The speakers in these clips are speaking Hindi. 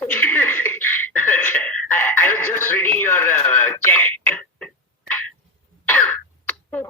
I was just reading your chat.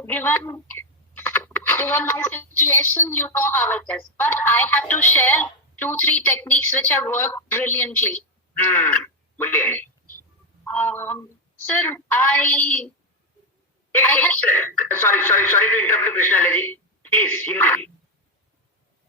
Given my situation, you know how it is. But I have to share 2-3 techniques which have worked brilliantly. Brilliant. Sir, sorry to interrupt, Krishna ji. Please, Hindi.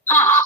हाँ,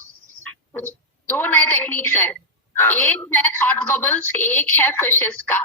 2 नए टेक्निक्स है. एक है थॉट बबल्स, एक है फिशेस का.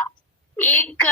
एक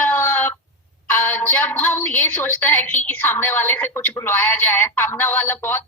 जब हम ये सोचते हैं कि सामने वाले से कुछ बुलवाया जाए, सामने वाला बहुत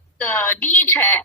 नीच है,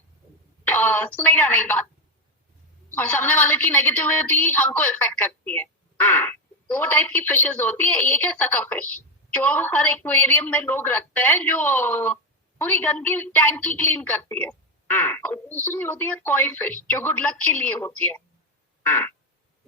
सुनेगा नहीं बात, और सामने वाले की नेगेटिविटी हमको इफेक्ट करती है. 2 टाइप की फिशेस होती है. एक है सकर फिश, जो हर एक्वेरियम में लोग रखते हैं, जो पूरी गंदगी टैंक की क्लीन करती है. और दूसरी होती है कोई फिश, जो गुड लक के लिए होती है.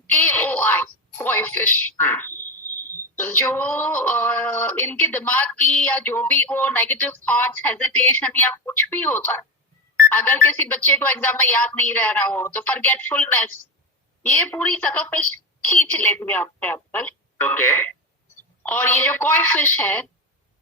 KOI, कोई फिश. जो इनके दिमाग की या जो भी वो नेगेटिव थॉट्स, हेजिटेशन या कुछ भी होता है, अगर किसी बच्चे को एग्जाम में याद नहीं रह रहा हो तो फॉरगेटफुलनेस, ये पूरी सकर फिश खींच लेती है आपके अंदर. ओके. और ये जो कोई फिश है,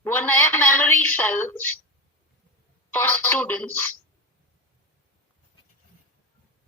वो नए मेमोरी सेल्स फॉर स्टूडेंट्स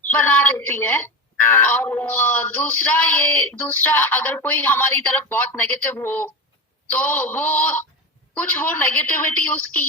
बना देती है. और दूसरा अगर कोई हमारी तरफ बहुत नेगेटिव हो, तो वो नेगेटिविटी उसकी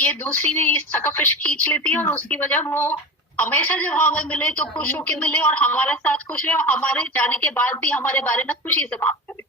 ये दूसरी सकर फिश खींच लेती है, और उसकी वजह वो हमेशा जब हमें मिले तो खुश होके मिले, और हमारे साथ खुश रहे, और हमारे जाने के बाद भी हमारे बारे में खुशी से बात करे.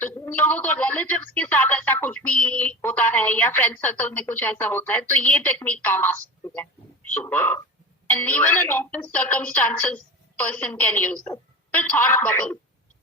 तो जिन लोगों को रिलेटिव्स के साथ ऐसा कुछ भी होता है या फ्रेंड सर्कल में कुछ ऐसा होता है, तो ये टेक्निक काम आ सकती है. Super. And even in office circumstances person can use it. फिर थॉट बबल,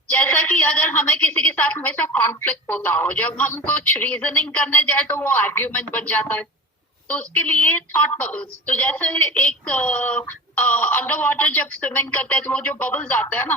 जैसा कि अगर हमें किसी के साथ हमेशा कॉन्फ्लिक्ट होता हो, जब हम कुछ रीजनिंग करने जाए तो वो आर्ग्यूमेंट बन जाता है, तो उसके लिए थॉट बबल्स. तो जैसे एक अंडर वाटर जब स्विमिंग करते हैं तो वो जो बबल्स आते हैं ना,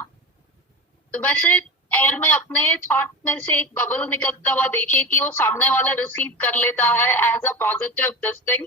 तो वैसे एयर में अपने थॉट में से एक बबल निकलता हुआ देखिए कि वो सामने वाला रिसीव कर लेता है as a positive this thing,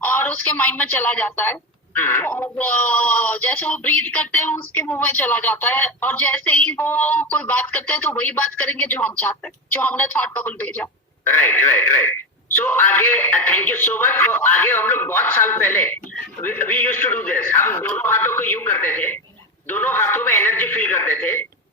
और उसके माइंड में चला जाता है. और जैसे वो ब्रीथ करते हैं उसके मुंह में चला जाता है, और जैसे ही वो कोई बात करते हैं तो वही बात करेंगे जो हम चाहते हैं, जो हमने थॉट बबल भेजा. राइट. सो आगे, थैंक यू सो मच. आगे हम लोग बहुत साल पहले we used to do this. हम दोनों हाथों को यू करते थे, दोनों हाथों में एनर्जी फील करते थे,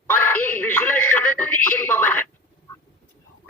और एक विजुअलाइज करते थे कि एक बबल है,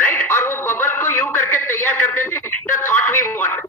राइट. और वो बबल को यू करके तैयार करते थे द थॉट वी वांट.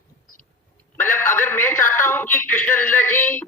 मतलब अगर मैं चाहता हूँ कि कृष्ण लीला जी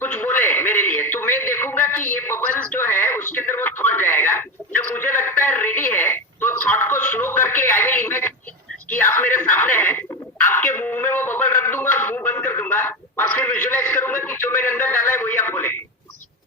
कुछ बोले मेरे लिए, तो मैं देखूंगा कि ये बबल जो है उसके अंदर वो थॉट जाएगा. जब मुझे लगता है रेडी है, तो थॉट को स्लो करके आई विल इमेजिन कि आप मेरे सामने हैं, आपके मुंह में वो बबल रख दूंगा, मुंह बंद कर दूंगा, और फिर विजुअलाइज करूंगा कि जो मेरे अंदर डाला है वही आप बोलेंगे.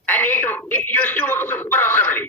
And it used to work super awesomely.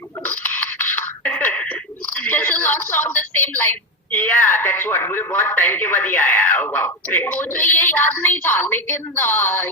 This is also on the same line. Yeah, that's what. मुझे बहुत टाइम के बाद ये आया. Oh wow, great. मुझे ये याद नहीं था, लेकिन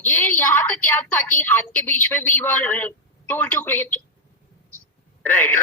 ये यहाँ तक याद था कि हाथ के बीच में we were told to create. Right.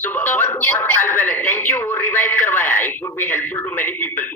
So बहुत साल पहले. Thank you, वो रिवाइज करवाया. It would be helpful to many people.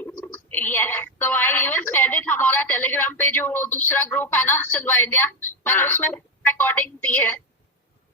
Yes, so I even said it. हमारा टेलीग्राम पे जो दूसरा ग्रुप है ना, सिल्वा इंडिया, मैंने उसमें रिकॉर्डिंग दी है.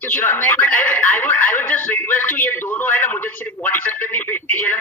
Sure. I would just request you, ये दोनों है ना, मुझे सिर्फ व्हाट्सएप पे भी भेज दीजिए ना,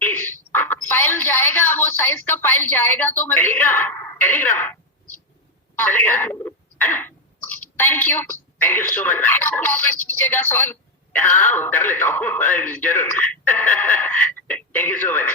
प्लीज. फाइल जाएगा, वो साइज का फाइल जाएगा तो मैं टेलीग्राम चलेगा, है ना. Thank you so much. कीजिएगा सर. हाँ, कर लेता हूँ जरूर. Thank you so much.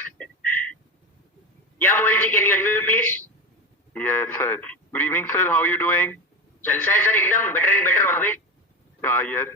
या Mohit ji, can you unmute please? Yes, sir. Good evening, sir. How are you doing? जलसा है सर, एकदम better and better always. Yes,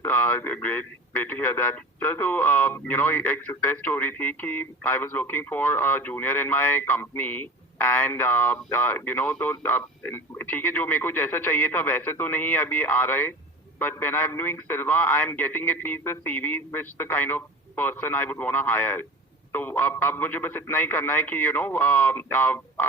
great to hear that. Sir, so एक success story थी कि I was looking for a junior in my company, and तो ठीक है, जो मेरे को जैसा चाहिए था वैसे तो नहीं अभी आ रहे, but when I'm doing Silva, I'm getting at least the CVs which the kind of person I would want to hire. तो अब मुझे बस इतना ही करना है कि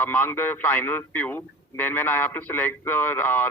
among the final few, then when I have to select the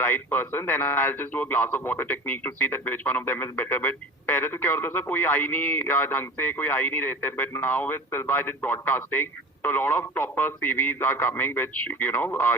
right person, then I'll just do a glass of water technique to see that which one of them is better. But पहले तो क्या होता था, कोई आ ही नहीं ढंग से, कोई आ ही नहीं रहते. But now with Silva, I did broadcasting, so a lot of proper CVs are coming, which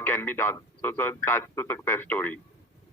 can be done. So that's the success story.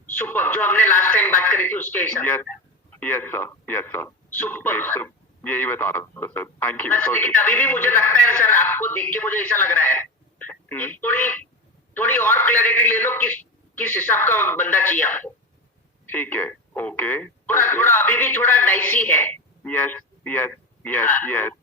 Super. जो हमने लास्ट टाइम बात करी थी उसके हिसाब yes sir सुपर। so, यही बता रहा था सर, थैंक यू। बस लेकिन अभी भी मुझे लगता है सर, आपको देख के मुझे ऐसा लग रहा है कि थोड़ी और क्लैरिटी ले लो किस हिसाब का बंदा चाहिए आपको। ठीक है, ओके। थोड़ा अभी भी थोड़ा डाइसी है। यस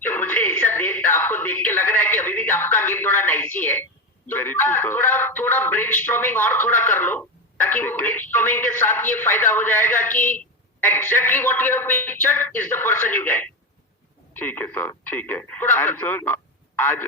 तो मुझे ऐसा आपको देख के लग रहा है कि अभी भी आपका गेम थोड़ा डाइसी है, तो थोड़ा ब्रेनस्टॉर्मिंग और थोड़ा कर लो, ताकि वो ब्रेनस्टॉर्मिंग के साथ ये फायदा हो जाएगा कि exactly what you have pictured is the person you get. ठीक है सर, ठीक है। एंड सर आज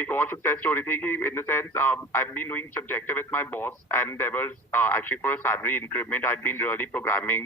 एक और सक्सेस स्टोरी थी कि in the sense I have been doing subjective with my boss and there was actually for a salary increment I have been really programming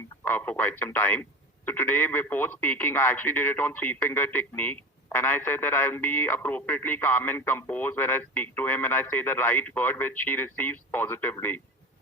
for quite some time. So today before speaking I actually did it on 3-finger technique and I said that I will be appropriately calm and composed when I speak to him and I say the right word which he receives positively.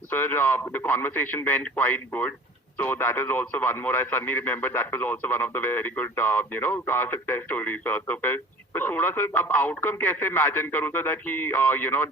Sir, the conversation went quite good. So that is also one more. I suddenly remembered that was also one of the very good, success stories. So फिर थोड़ा सा अब outcome कैसे imagine करूँ sir that he,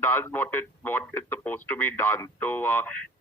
does what is supposed to be done. तो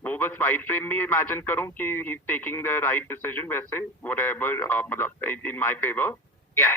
वो बस white frame में imagine करूँ कि he's taking the right decision वैसे whatever मतलब in my favor. Yeah.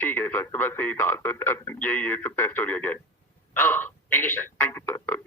ठीक है सर, तो बस यही था सर, यही है success story again. Okay, thank you sir. Thank you sir.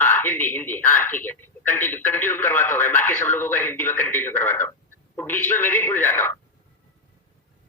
हाँ हिंदी हाँ ठीक है, कंटिन्यू करवाता हूँ मैं, बाकी सब लोगों का हिंदी में कंटिन्यू करवाता हूँ, तो बीच में मैं भी भूल जाता हूँ,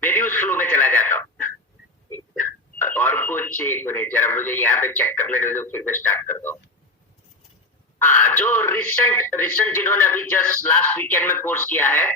मैं भी उस फ्लो में चला जाता हूँ। और कुछ एक मिनट जरा मुझे यहाँ पे चेक कर लेने दो, फिर मैं स्टार्ट करता हूँ। हाँ, जो रिसेंट जिन्होंने अभी जस्ट लास्ट वीकेंड में कोर्स किया है,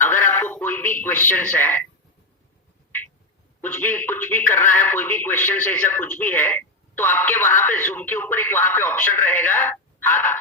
अगर आपको कोई भी क्वेश्चंस है, कुछ भी करना है, कोई भी क्वेश्चन ऐसा कुछ भी है, तो आपके वहां पे जूम के ऊपर एक वहां पे ऑप्शन रहेगा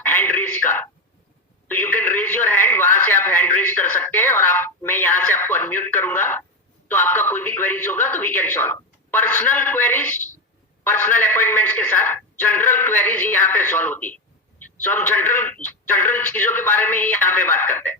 हैंड रेज का, तो you can raise your hand, वहां से आप हैंड रेज कर सकते हैं और मैं यहाँ से आपको अनम्यूट करूंगा, तो आपका कोई भी क्वेरीज होगा तो we can solve. Personal queries, personal appointments के साथ जनरल क्वेरीज यहाँ पे सॉल्व होती है। सो हम जनरल चीजों के बारे में ही यहाँ पे बात करते हैं।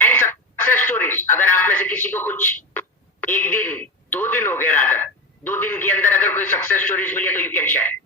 एंड सक्सेस स्टोरीज, अगर आप में से किसी को कुछ 1 दिन 2 दिन हो गए, रादर 2 दिन के अंदर अगर कोई सक्सेस स्टोरीज मिली तो you can share.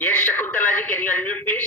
Yes Shakuntala ji, can you unmute please?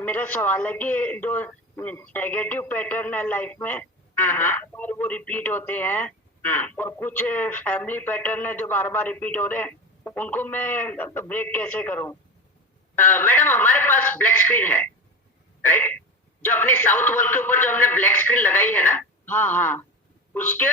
मेरा सवाल है कि जो नेगेटिव पैटर्न है लाइफ में और वो रिपीट होते हैं और कुछ फैमिली पैटर्न है जो बार बार रिपीट हो रहे हैं, उनको मैं ब्रेक कैसे करूं? मैडम हमारे पास ब्लैक स्क्रीन है, राइट? जो अपने साउथ वॉल के ऊपर जो हमने ब्लैक स्क्रीन लगाई है ना, हाँ, उसके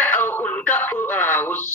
उस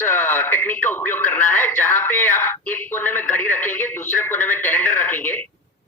टेक्निक का उपयोग करना है, जहां पे आप एक कोने में घड़ी रखेंगे, दूसरे कोने में कैलेंडर रखेंगे।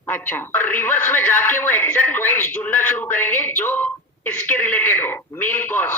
अच्छा। और रिवर्स में जाके वो एग्जैक्ट पॉइंट्स ढूंढना शुरू करेंगे जो इसके रिलेटेड हो, मेन कॉज।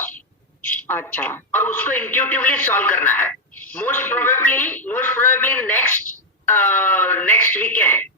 अच्छा। और उसको इंट्यूटिवली सॉल्व करना है। Most probably next weekend,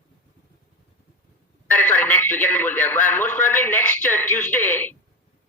next weekend बोल दिया, मोस्ट प्रोबेबली नेक्स्ट ट्यूसडे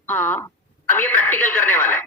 हाँ, अब ये प्रैक्टिकल करने वाला है।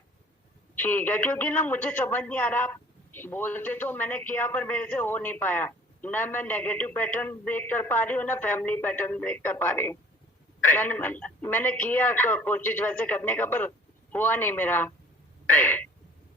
ठीक है, क्योंकि ना मुझे समझ नहीं आ रहा, आप बोलते तो मैंने किया पर मेरे से हो नहीं पाया, ना मैं नेगेटिव पैटर्न ब्रेक कर पा रही हूँ, ना फैमिली पैटर्न ब्रेक कर पा रही हूँ। मैंने किया कोशिश वैसे करने का, पर हुआ नहीं मेरा।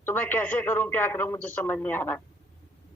तो मैं कैसे करूँ, क्या करूँ, मुझे समझ नहीं आ रहा।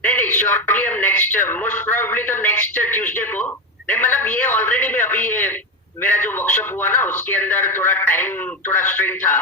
नहीं, श्योरली हम नेक्स्ट, मोस्ट प्रोबेबली तो नेक्स्ट ट्यूसडे को, नहीं मतलब ये ऑलरेडी में अभी ये मेरा जो वर्कशॉप हुआ ना, उसके अंदर थोड़ा टाइम थोड़ा स्ट्रेन था,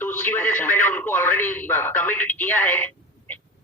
तो उसकी वजह से मैंने उनको ऑलरेडी कमिट किया है।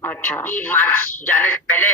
अच्छा। कि मार्क्स जाने से पहले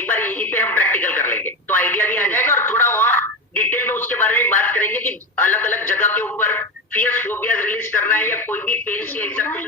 एक बार यहीं पे हम प्रैक्टिकल कर लेंगे, तो आइडिया भी आ जाएगा और थोड़ा और डिटेल में उसके बारे में बात करेंगे कि अलग अलग जगह के ऊपर फियर्स फोबियाज रिलीज करना है या कोई भी पेन से ऐसा कुछ।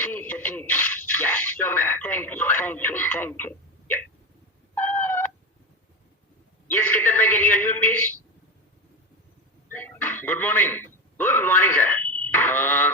ठीक है, ठीक। Sure ma'am, thank you. Yes Ketan भाई, can you unmute please? Good morning. Good morning sir.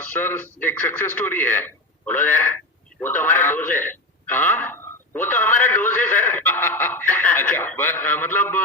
Sir एक सक्सेस स्टोरी है। बोलो यार, वो तो हमारा डोज है। हाँ, वो तो हमारा डोज है सर। अच्छा, मतलब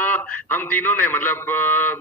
हम तीनों ने, मतलब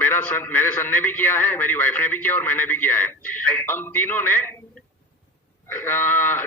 मेरे सन ने भी किया है, मेरी वाइफ ने भी किया और मैंने भी किया है। हम तीनों ने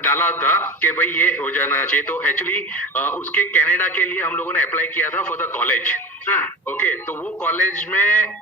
डाला था कि भाई ये हो जाना चाहिए, तो एक्चुअली उसके कनाडा के लिए हम लोगों ने अप्लाई किया था फॉर द कॉलेज। ओके, तो वो कॉलेज में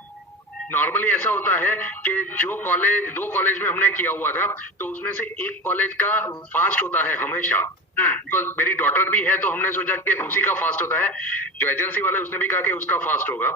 नॉर्मली ऐसा होता है कि जो कॉलेज, 2 कॉलेज में हमने किया हुआ था, तो उसमें से एक कॉलेज का फास्ट होता है हमेशा, बिकॉज मेरी डॉटर भी है, तो हमने सोचा कि उसी का फास्ट होता है। जो एजेंसी वाला उसने भी कहा कि उसका फास्ट होगा,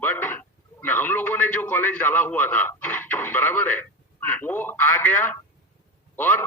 बट हम लोगों ने जो कॉलेज डाला हुआ था, बराबर है, वो आ गया और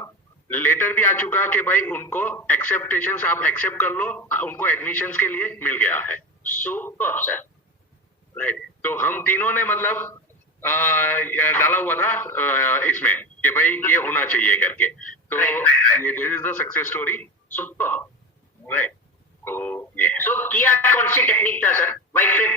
लेटर भी आ चुका कि भाई उनको एक्सेप्टेशन आप एक्सेप्ट कर लो, उनको एडमिशन के लिए मिल गया है। Super sir. राइट, तो हम तीनों ने मतलब डाला हुआ था इसमें कि भाई ये होना चाहिए करके, तो ये this is the success story. Super. Right, तो ये है। सो किया कौन सी टेक्निक था सर? White frame?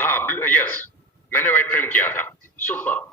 हाँ, यस, मैंने व्हाइट फ्रेम किया था। सुपर।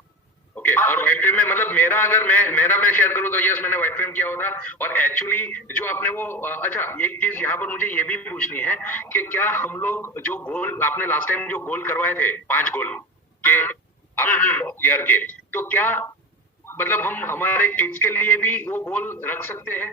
ओके, और व्हाइट फ्रेम में मतलब मेरा अगर मैं शेयर करूं तो यस, मैंने व्हाइट फ्रेम किया हुआ था। और एक्चुअली जो आपने वो अच्छा, एक चीज यहाँ पर मुझे ये भी पूछनी है कि क्या हम लोग जो गोल आपने लास्ट टाइम जो गोल करवाए थे 5 गोल के आप ईयर के, तो क्या मतलब हम हमारे किड्स के लिए भी वो गोल रख सकते हैं?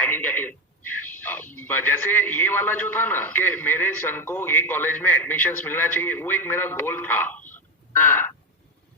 I didn't get you. जैसे ये वाला जो था ना कि मेरे सन को ये कॉलेज में एडमिशंस मिलना चाहिए, वो एक मेरा गोल था। हाँ,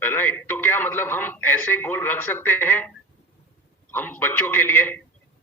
राइट, तो क्या मतलब हम ऐसे गोल रख सकते हैं हम बच्चों के लिए?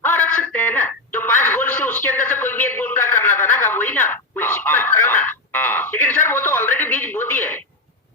हाँ रख सकते हैं ना। जो 5 गोल से उसके अंदर से कोई भी एक गोल का करना था ना, वही ना, कोई करो ना। हाँ, लेकिन सर वो तो ऑलरेडी बीज बो दिए है।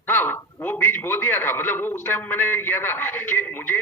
हाँ, वो बीज बो दिया था, मतलब वो उस टाइम मैंने किया था कि मुझे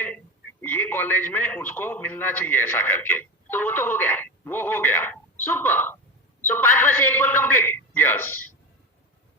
ये कॉलेज में उसको मिलना चाहिए ऐसा करके, तो वो तो हो गया। वो हो गया। सुपर। सो 5 में से एक गोल कंप्लीट। यस,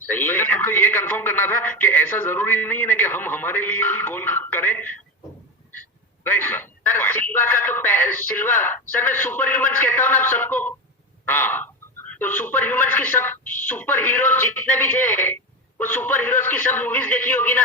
सही है। हमको ये कंफर्म करना था कि ऐसा जरूरी नहीं है ना कि हम हमारे लिए ही गोल करें। राइट ना सर सिल्वा का तो सिल्वा सर, मैं सुपर ह्यूमंस कहता हूँ ना आप सबको। हाँ, तो सुपर ह्यूमंस की सब सुपर हीरोज जितने भी थे, वो सुपर हीरोज की सब मूवीज देखी होगी ना?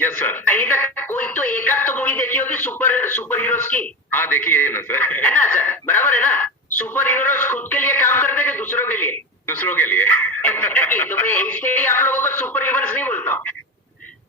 Yes sir. कहीं तक कोई तो एक आध तो मूवी देखी होगी सुपर हीरोज की। हाँ, देखिए ना सर। है ना सर, बराबर है ना? सुपर हीरोज खुद के लिए काम करते थे, दूसरों के लिए। दूसरों के लिए। तो मैं इसलिए ही आप लोगों को सुपर ह्यूमंस नहीं बोलता हूँ।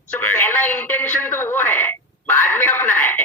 So, Right. पहला इंटेंशन तो वो है, बाद में अपना है।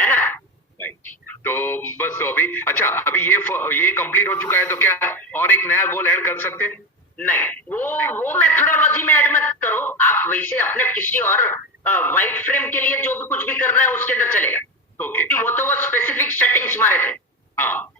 है ना? Right. तो बस तो अभी ये कंप्लीट हो चुका है, तो क्या और एक नया गोल ऐड कर सकते हैं? नहीं, वो मेथोडोलॉजी में ऐड मत करो। आप वैसे अपने किसी और व्हाइट फ्रेम के लिए जो भी कुछ भी करना है उसके अंदर चलेगा। ओके, वो तो वो स्पेसिफिक सेटिंग्स मारे थे, हाँ,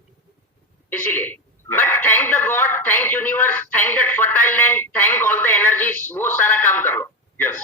इसीलिए। But thank the God, thank universe, thank that fertile land, thank all the energies, वो सारा काम कर लो। यस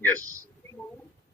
यस,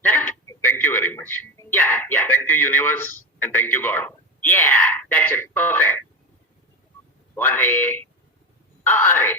है ना? Thank you very much. या thank you universe and thank you God. That's it, perfect. कौन है ये? अरे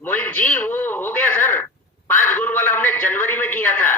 मोहित जी, वो हो गया सर। 5 गोल वाला हमने जनवरी में किया था।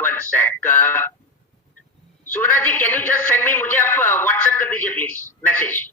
One sec. Sona ji, can you just send me, मुझे आप व्हाट्सएप कर दीजिए प्लीज मैसेज।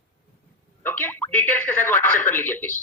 ओके, डिटेल्स के साथ व्हाट्सएप कर लीजिए प्लीज।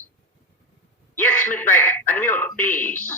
यस स्मिथ भाई, unmute please.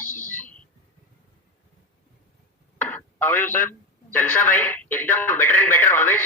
How are you sir? जलसा भाई, एकदम better and better always.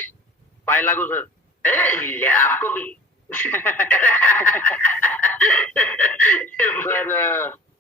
5 lakh sir. आपको भी। Sir,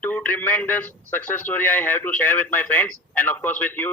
2 tremendous success story I have to share with my friends and of course with you.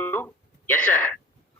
Yes sir.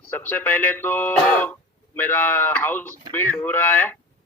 सबसे पहले तो मेरा हाउस बिल्ड हो रहा है,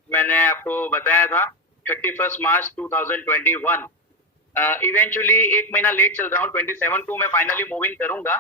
मैंने आपको बताया था 31 मार्च 2021। इवेंचुअली 1 महीना लेट चल रहा हूँ, 27 को मैं फाइनली मूविंग करूंगा।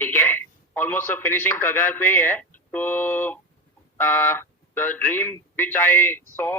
ठीक है। ऑलमोस्ट सब फिनिशिंग कगार पे ही है। तो the dream which I saw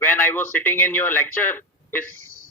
when I was sitting in your lecture is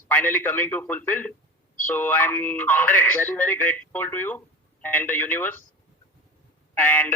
finally coming to fulfilled. So I'm Congrats. very very grateful to you and the universe. And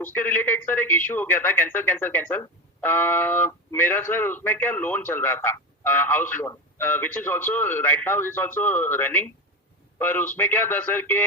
उसके रिलेटेड सर एक इशू हो गया था, कैंसल। मेरा सर उसमें क्या लोन चल रहा था, house loan, which is also right now is also running. पर उसमें क्या था सर के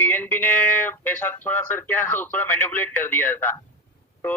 पीएनबी ने मेरे साथ थोड़ा मैनिपुलेट कर दिया था। तो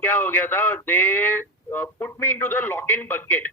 क्या हो गया था, they put me into the lock in bucket,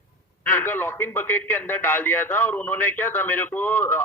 उनका लॉक इन बकेट के अंदर डाल दिया था। और उन्होंने क्या था, मेरे को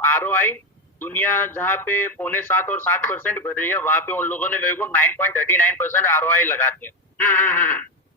आरओआई दुनिया जहाँ पे 7.25% और 7% भर रही है, वहां पे उन लोगों ने मेरे को 9.39% आरओआई लगा दिया,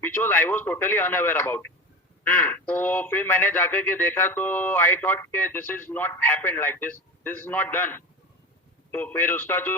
which was I was totally unaware about. तो फिर मैंने जाकर के देखा तो आई थॉट के this is not happened like this is not done. तो फिर उसका जो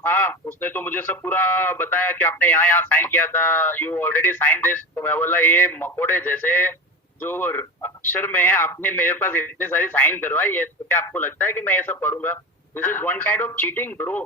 था उसने तो मुझे सब पूरा बताया कि आपने यहाँ साइन किया था, यू ऑलरेडी साइन दिस। तो मैं बोला ये मकोड़े जैसे जो अक्षर में है आपने मेरे पास इतने सारी साइन करवाई है, तो क्या आपको लगता है कि मैं ये सब पढ़ूंगा? This is one kind of cheating bro,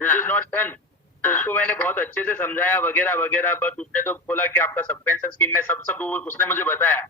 this is not done. तो उसको मैंने बहुत अच्छे से समझाया वगैरह वगैरह, बट उसने तो बोला कि आपका सब पेंशन स्कीम में सब उसने मुझे बताया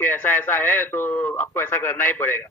कि ऐसा ऐसा है, तो आपको ऐसा करना ही पड़ेगा।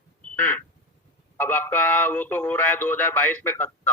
अब आपका वो तो हो रहा है 2022 में खत्म।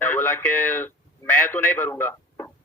मैं बोला कि मैं तो नहीं भरूंगा।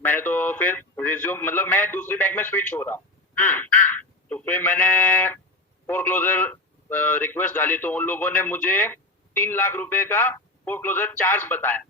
मैंने तो फिर रिज्यूम, मतलब मैं दूसरी बैंक में स्विच हो रहा। तो फिर मैंने फोरक्लोजर रिक्वेस्ट डाली, तो उन लोगों ने मुझे 3 लाख रुपए का फोरक्लोजर चार्ज बताया।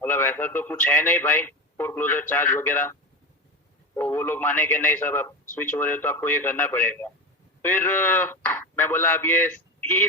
मतलब ऐसा तो कुछ है नहीं भाई, फोरक्लोजर चार्ज वगैरह। तो वो लोग माने कि नहीं सर, आप स्विच हो रहे हो तो आपको ये करना पड़ेगा। फिर मैं बोला अब ये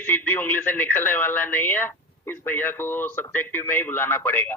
सीधी उंगली से निकलने वाला नहीं है, इस भैया को सब्जेक्टिव में ही बुलाना पड़ेगा।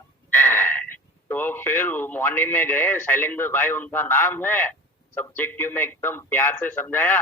तो फिर मॉर्निंग में गए, शैलेंद्र भाई उनका नाम है, सब्जेक्टिव में एकदम प्यार से समझाया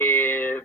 कि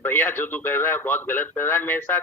भैया जो तू कर रहा है बहुत गलत कर रहा है मेरे साथ,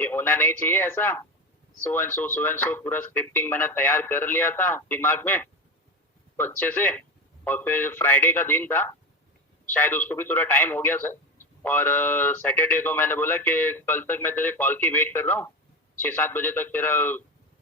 ये होना नहीं चाहिए ऐसा। सो एंड सो पूरा स्क्रिप्टिंग मैंने तैयार कर लिया था दिमाग में तो अच्छे से। और फिर फ्राइडे का दिन था, शायद उसको भी थोड़ा टाइम हो गया सर। और सैटरडे को मैंने बोला कि कल तक मैं तेरे कॉल की वेट कर रहा हूँ, 6-7 बजे तक तेरा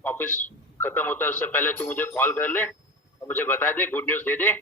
ऑफिस खत्म होता है, उससे पहले तू मुझे कॉल कर ले और मुझे बता दे, गुड न्यूज दे दे,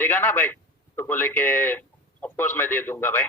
देगा ना भाई? तो बोले कि ऑफ कोर्स मैं दे दूंगा भाई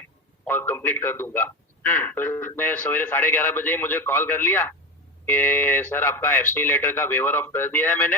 और कंप्लीट कर दूंगा। फिर उसने सवेरे 11:30 बजे मुझे कॉल कर लिया कि सर आपका एफसी लेटर का वेवर ऑफ कर दिया है मैंने,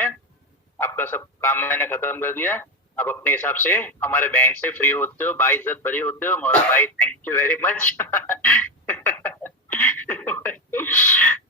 आपका सब काम मैंने खत्म कर दिया है, अब अपने हिसाब से हमारे बैंक से फ्री होते हो, बाइज्जत भरी होते हो। मोरा भाई थैंक यू वेरी मच।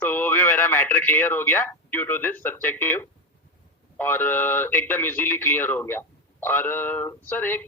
तो वो भी मेरा मैटर क्लियर हो गया ड्यू टू दिस सब्जेक्टिव, और एकदम इजीली क्लियर हो गया। और सर एक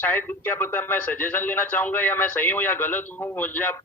शायद क्या पता, मैं सजेशन लेना चाहूंगा या मैं सही हूँ या गलत हूँ, मुझे आप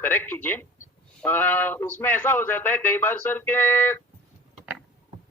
करेक्ट कीजिए। उसमें ऐसा हो जाता है कई बार सर के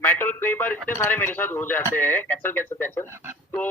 मैटर कई बार इतने सारे मेरे साथ हो जाते हैं, कैंसल, तो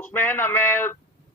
उसमें है ना, मैं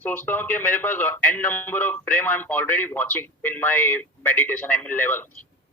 सोचता हूँ कि मेरे पास an number of frame I am already watching in my meditation I mean level.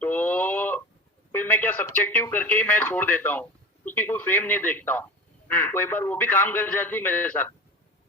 तो फिर मैं क्या सब्जेक्टिव करके ही मैं छोड़ देता हूँ, उसकी कोई फ्रेम नहीं देखता हूँ। कोई बार वो भी काम कर जाती है मेरे साथ।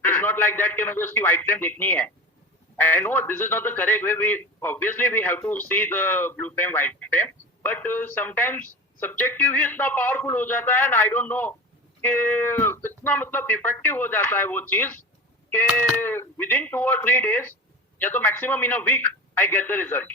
इट्स नॉट लाइक दैट कि मुझे उसकी व्हाइट फ्रेम देखनी है। I know this is not the correct way. We have to see the blue frame, white frame, but sometimes subjective ही इतना powerful हो जाता है ना, I don't know कि इतना मतलब effective हो जाता है वो चीज कि within 2 or 3 days या तो maximum in a week I get the result.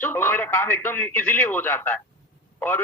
तो मेरा काम एकदम इजीली हो जाता है। और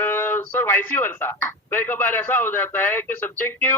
सर वाइसी वर्सा कई कबार ऐसा हो जाता है कि सब्जेक्टिव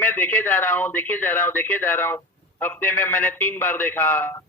मैं देखे जा रहा हूँ, हफ्ते में मैंने 3 बार देखा,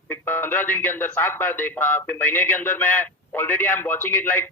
फिर 15 दिन के अंदर 7 बार देखा, फिर महीने के अंदर मैं already I am watching it like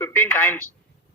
15 times,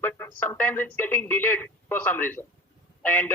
but sometimes it's getting delayed for some reason. And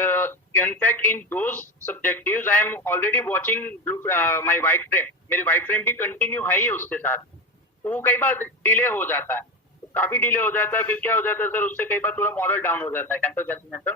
in fact in those subjectives I am already watching my white frame, मेरी white frame भी कंटिन्यू है ही उसके साथ। वो कई बार डिले हो जाता है, काफी डिले हो जाता है। फिर क्या हो जाता है सर, उससे कई बार थोड़ा मॉडल डाउन हो जाता है, कैंसल।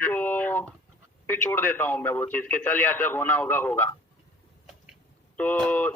तो फिर छोड़ देता हूँ मैं वो चीज के चल यार जब होना होगा। तो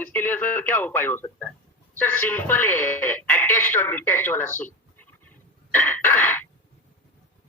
इसके लिए सर क्या उपाय हो सकता है? सर सिंपल है, अटैच्ड और डिटैच्ड वाला scene.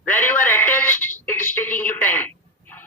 Where you are attached, it's taking you time.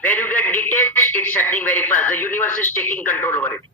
Where you get detached, it's happening very fast. The universe is taking control over it.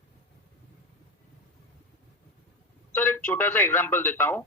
Sir एक छोटा सा एग्जांपल देता हूँ,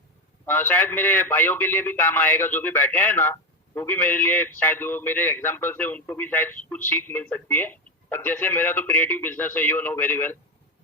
शायद मेरे भाइयों के लिए भी काम आएगा, जो भी बैठे हैं ना, वो भी मेरे लिए शायद वो मेरे एग्जांपल से उनको भी शायद कुछ सीख मिल सकती है। अब जैसे मेरा तो क्रिएटिव बिजनेस है, यू नो वेरी वेल।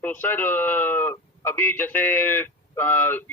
तो सर अभी जैसे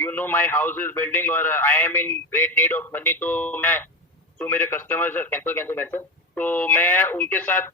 you know my house is building और I am in great need of money, तो मैं जो मेरे कस्टमर्स कैंसिल, तो मैं उनके साथ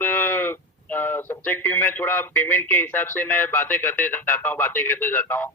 सब्जेक्टिव में थोड़ा पेमेंट के हिसाब से मैं बातें करते जाता हूँ।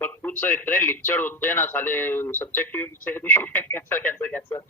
पर कुछ सर इतने लिच्चड़ होते हैं ना साले सब्जेक्टिव से भी cancer,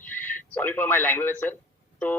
sorry for my language sir. तो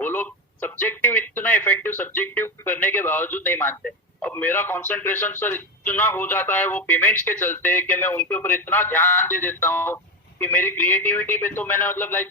वो लोग सब्जेक्टिव इतना इफेक्टिव सब्जेक्टिव करने के बावजूद नहीं मानते। अब मेरा कंसंट्रेशन सर इतना हो जाता है वो पेमेंट्स के चलते कि मैं उनके ऊपर इतना ध्यान दे देता हूँ कि मेरी क्रिएटिविटी पे तो मैंने मतलब लाइक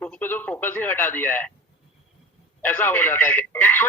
उस पे तो फोकस ही हटा दिया है, ऐसा हो जाता है। That's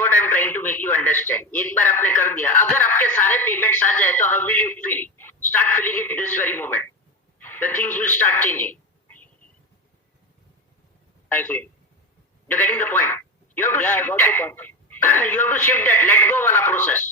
what I'm trying to make you understand. एक बार आपने कर दिया, अगर आपके सारे पेमेंट्स आ जाए तो how will you feel? Start feeling it this very moment. The things will start changing. I see. You're getting the point. You have to Yeah, I got the point. you have to shift that let go वाला process.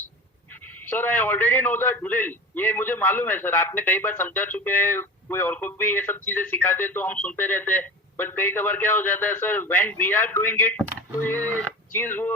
Sir I already know the drill, ये मुझे मालूम है सर, आपने कई बार समझा चुके हैं, कोई और को भी ये सब चीजें सिखाते तो हम सुनते रहते हैं, बट कई कबार क्या हो जाता है sir, when we are doing it, तो ये चीज वो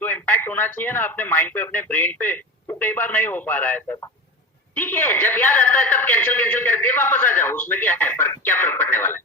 जो इम्पैक्ट होना चाहिए ना अपने माइंड पे, अपने ब्रेन पे, वो कई बार नहीं हो पा रहा है सर। ठीक है, जब याद आता है तब कैंसिल करके वापस आ जाओ, उसमें क्या है, पर क्या फर्क पड़ने वाला है।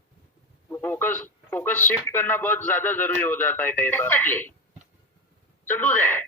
फोकस शिफ्ट करना बहुत ज्यादा जरूरी हो जाता है कई बार। So do that.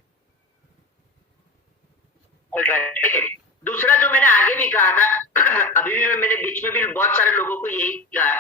Alright. दूसरा जो मैंने आगे भी कहा था, अभी भी मैंने बीच में भी बहुत सारे लोगों को यही कहा,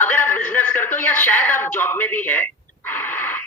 अगर आप बिजनेस करते हो या शायद आप जॉब में भी है,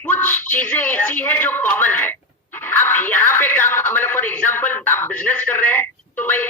कुछ चीजें ऐसी है जो कॉमन है। आप यहाँ पे काम, मतलब फॉर एग्जांपल आप बिजनेस कर रहे हैं तो भाई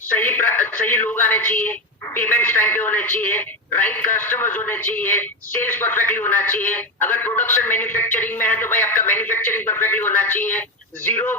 सही लोग आने चाहिए, पेमेंट्स टाइम पे होने चाहिए, राइट कस्टमर्स होने चाहिए, सेल्स परफेक्टली होना चाहिए। अगर प्रोडक्शन मैन्युफैक्चरिंग में है तो भाई आपका मैन्युफैक्चरिंग परफेक्टली होना चाहिए, जीरो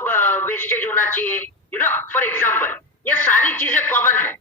वेस्टेज होना चाहिए, यू नो फॉर एग्जांपल। ये सारी चीजें कॉमन है,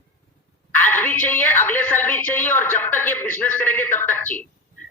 आज भी चाहिए, अगले साल भी चाहिए, और जब तक ये बिजनेस करेंगे तब तक चाहिए।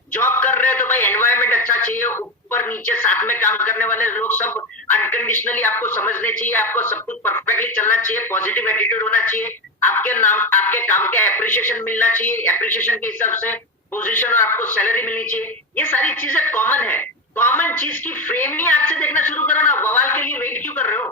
जॉब कर रहे हैं तो भाई एनवायरनमेंट अच्छा चाहिए, ऊपर नीचे साथ में काम करने वाले लोग सब अनकंडीशनली आपको समझने चाहिए, आपको सब कुछ परफेक्टली चलना चाहिए, पॉजिटिव एटीट्यूड होना चाहिए, आपके काम का एप्रिसिएशन मिलना चाहिए, एप्रिसिएशन के हिसाब से पोजीशन और आपको सैलरी मिलनी चाहिए। ये सारी चीजें कॉमन है। कॉमन चीज की फ्रेम ही आज से देखना शुरू करो ना, बवाल के लिए वेट क्यों कर रहे हो?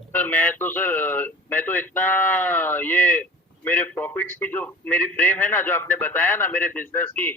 सर मैं तो इतना, ये मेरे प्रॉफिट्स की जो मेरी फ्रेम है ना, जो आपने बताया ना मेरे बिजनेस की,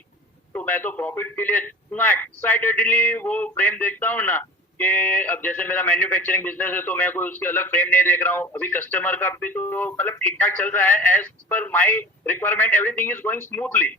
तो मैं तो प्रॉफिट के लिए इतना एक्साइटेडली वो फ्रेम देखता हूँ ना, कि अब जैसे मेरा मैन्युफैक्चरिंग बिजनेस है तो मैं कोई उसकी अलग फ्रेम नहीं देख रहा हूँ। अभी कस्टमर का भी तो मतलब ठीक ठाक चल रहा है, as per my requirement, everything is going smoothly,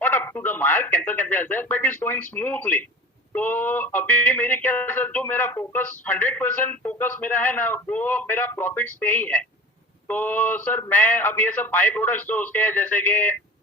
not up to the mark, cancer but is going smoothly. तो अभी मेरी क्या सर, जो मेरा फोकस 100% फोकस मेरा है ना, वो मेरा प्रॉफिट्स पे ही है। तो सर मैं अब ये सब बाई प्रोडक्ट्स जो उसके, जैसे कि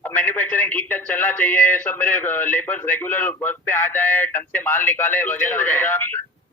मैन्युफैक्चरिंग ठीक ठाक चलना चाहिए, सब मेरे लेबर्स रेगुलर वर्क पे आ जाए, ढंग से माल निकाले वगैरह वगैरह,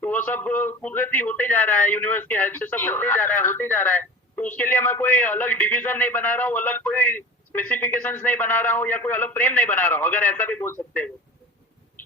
तो वो सब कुदरती होते जा रहा है, यूनिवर्स की हेल्प से सब होते जा रहा है। तो उसके लिए मैं कोई अलग डिवीजन नहीं बना रहा हूँ, अलग कोई स्पेसिफिकेशंस नहीं बना रहा हूँ, या कोई अलग फ्रेम नहीं बना रहा हूँ, अगर ऐसा भी बोल सकते हो।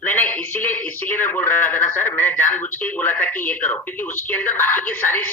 नहीं, इसीलिए मैं बोल रहा था ना सर, मैंने जानबूझ के ही बोला था कि ये करो, क्योंकि उसके अंदर बाकी की सारी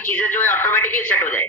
चीजें जो है ऑटोमेटिकली सेट हो जाए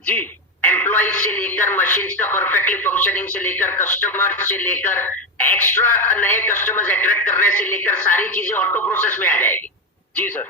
जी। एम्प्लॉय से लेकर मशीन्स का परफेक्टली फंक्शनिंग से लेकर कस्टमर से लेकर एक्स्ट्रा नए कस्टमर्स अट्रैक्ट करने से लेकर सारी चीजें ऑटो प्रोसेस में आ जाएगी। जी सर।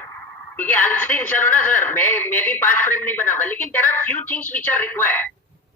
क्योंकि आलसी इंसान हो ना सर, मैं भी 5 फ्रेम नहीं बनाऊंगा, लेकिन there are few things which are required.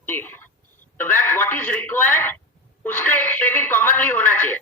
जी। तो दैट व्हाट इज रिक्वायर्ड, उसका एक फ्रेमिंग कॉमनली होना चाहिए।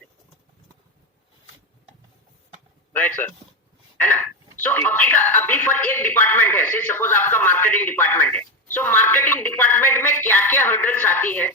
राइट सर, है ना? सो अभी फॉर एक डिपार्टमेंट है, से सपोज आपका मार्केटिंग डिपार्टमेंट है, सो मार्केटिंग डिपार्टमेंट में क्या क्या हर्डल्स आती है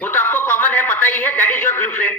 वो तो आपको कॉमन है, पता ही है, that is your blue frame.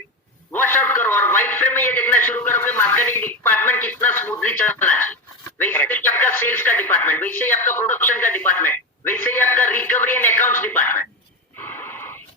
Wash out करो और व्हाइट फ्रेम में ये देखना शुरू करो कि मार्केटिंग डिपार्टमेंट कितना स्मूथली चलना चाहिए। वैसे ही आपका सेल्स का डिपार्टमेंट, वैसे ही आपका प्रोडक्शन का डिपार्टमेंट, वैसे ही आपका रिकवरी एंड अकाउंट्स डिपार्टमेंट।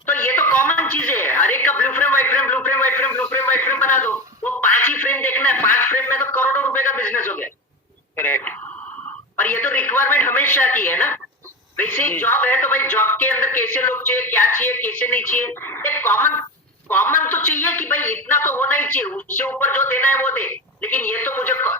तो ये तो कॉमन चीजें है, हर एक का blue frame white frame, blue frame white frame, blue frame white frame बना दो। वो 5 ही फ्रेम देखना है, 5 फ्रेम में तो करोड़ों रुपए का बिजनेस हो गया। करेक्ट। और ये तो रिक्वायरमेंट हमेशा की है ना। वैसे ही जॉब है तो भाई जॉब के अंदर कैसे लोग चाहिए, क्या चाहिए, कैसे नहीं चाहिए, एक कॉमन तो चाहिए कि भाई इतना तो होना ही चाहिए, उससे ऊपर जो देना है वो दे, लेकिन ये तो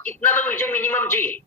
इतना तो मुझे मिनिमम चाहिए।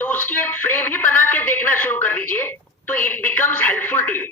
तो उसकी एक फ्रेम ही बना के देखना शुरू कर दीजिए, तो it becomes helpful to you.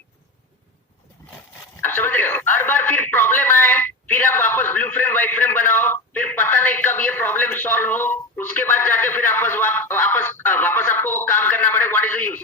आप समझ रहे हो? हर बार फिर प्रॉब्लम आए, फिर आप वापस ब्लू फ्रेम व्हाइट फ्रेम बनाओ, फिर पता नहीं कब ये प्रॉब्लम सॉल्व हो, उसके बाद जाके फिर वापस आपको वो काम करना पड़े। What is the use?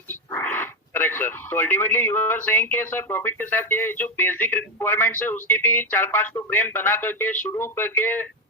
Correct sir. तो अल्टीमेटली यू आर सेइंग कि सर प्रॉफिट के साथ ये जो बेसिक रिक्वायरमेंट्स है उसकी भी 4-5 को फ्रेम बना करके शुरू करके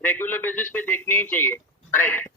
रेगुलर बेसिस पे देखनी ही चाहिए। Right,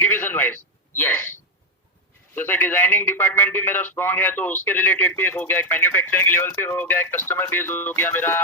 division wise. यस। जैसे डिजाइनिंग डिपार्टमेंट भी मेरा स्ट्रांग है तो उसके रिलेटेड भी एक हो गया, एक मैन्युफैक्चरिंग लेवल पे हो गया, एक कस्टमर बेस हो गया मेरा,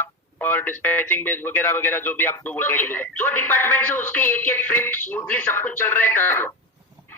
और डिस्पैचिंग बेस वगैरह वगैरह जो भी आप दो बोल रहे हैं, जो डिपार्टमेंट से उसके एक फ्रेम स्मूथली सब कुछ चल रहा है कर लो।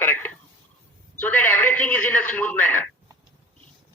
Correct. So that everything is in a smooth manner.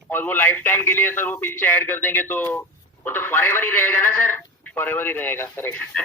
और वो लाइफ टाइम के लिए सर वो पीछे ऐड कर देंगे तो वो तो फॉरएवर ही रहेगा ना सर। फॉरएवर ही रहेगा। Correct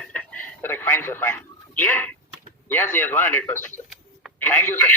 correct, fine sir, fine. Clear? Yes yes, 100% sir. Thank you sir.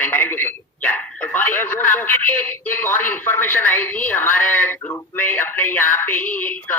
Thank you sir. क्या और आपके लिए एक और इंफॉर्मेशन आई थी हमारे ग्रुप में, अपने यहाँ पे ही एक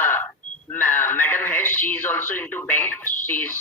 मैडम है, she is also into bank, she is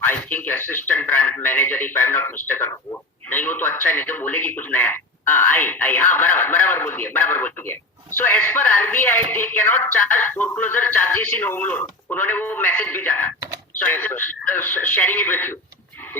I think assistant brand manager, if I am not mistaken. वो नहीं हो तो अच्छा, नहीं तो बोलेगी कुछ नया। हाँ आई हाँ, बराबर बोल दिया। So as per RBI they can not charge foreclosure charges in home loan. उन्होंने वो मैसेज भेजा था, so I am sharing it with you.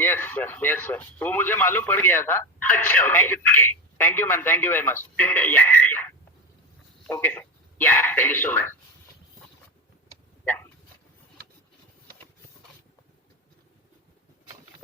Yes sir, वो मुझे मालूम पड़ गया था। अच्छा, thank you ma'am, thank you very much. Okay sir, या थैंक यू सो मच।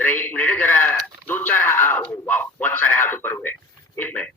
एक मिनट, जरा दो चार, बहुत सारे हाथ ऊपर हुए, एक minute.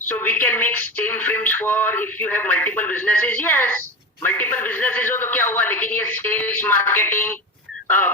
So we can make same frames for if you have multiple businesses. Yes, multiple businesses हो तो क्या हुआ, लेकिन ये sales, marketing,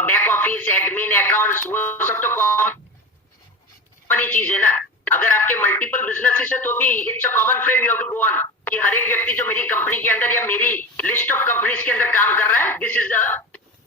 back office, admin, accounts, वो सब तो कॉमन ही चीज है ना। अगर आपके मल्टीपल बिजनेसेस है तो भी it's a common frame, you have to go on कि हर एक व्यक्ति जो मेरी कंपनी के अंदर या मेरी लिस्ट ऑफ कंपनीज के अंदर काम कर रहा है, दिस इज द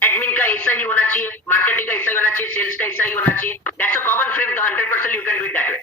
एडमिन का ऐसा ही होना चाहिए, मार्केटिंग का ऐसा ही होना चाहिए, सेल्स का ऐसा ही होना चाहिए। दैट्स अ कॉमन फ्रेम, तो 100% you can do it that way.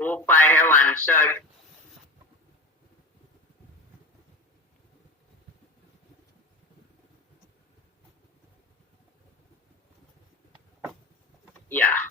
Hope I have answered. Yeah.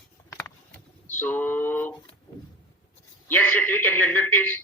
So, yes, Ritvi, can you unmute please?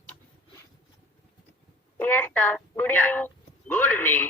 Yes, sir. Good Yeah. evening. Good evening.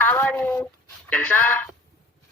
How are you? जलसा?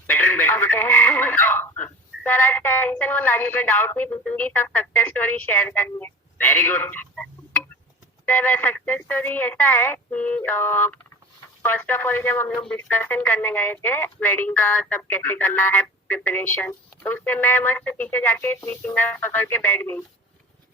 Better and better. Okay. बताओ। सर, आज टेंशन में लागी, कोई डाउट नहीं पूछूंगी, सब सक्सेस स्टोरी शेयर करनी है। Very good. Sir, success story ऐसा है कि फर्स्ट ऑफ ऑल जब हम लोग डिस्कशन करने गए थे वेडिंग का, सब कैसे करना है प्रिपरेशन, तो उससे मैं मस्त पीछे जाके 3 फिंगर पकड़ के बैठ गई।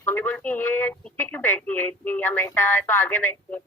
मम्मी बोलती ये पीछे क्यों बैठी है कि हमेशा तो आगे बैठती है।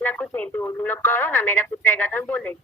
ना कुछ नहीं, तुम लोग करो ना, मेरा कुछ रहेगा तो बोलेगी।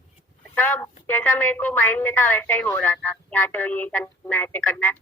सब जैसा मेरे को माइंड में था वैसा ही हो रहा था। यहाँ चलो ये करना है, ऐसे करना है,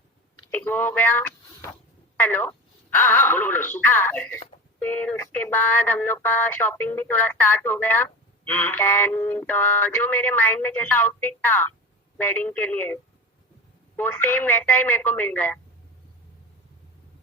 एक वो हो गया। हेलो, हाँ बोलो हाँ। फिर उसके बाद हम लोग का शॉपिंग भी थोड़ा स्टार्ट हो गया। एंड जो मेरे माइंड में जैसा आउटफिट था वेडिंग के लिए, वो सेम वैसा ही मेरे को मिल गया।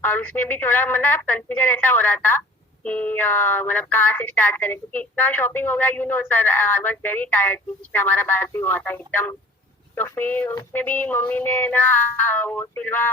और उसमें भी थोड़ा मतलब कंफ्यूजन ऐसा हो रहा था कि मतलब कहाँ से स्टार्ट करें, क्योंकि इतना शॉपिंग हो गया। You know sir, I was very tired, जिसमें हमारा बात भी हुआ था एकदम। तो फिर उसमें भी मम्मी ने ना वो सिल्वा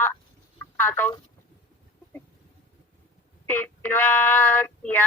किया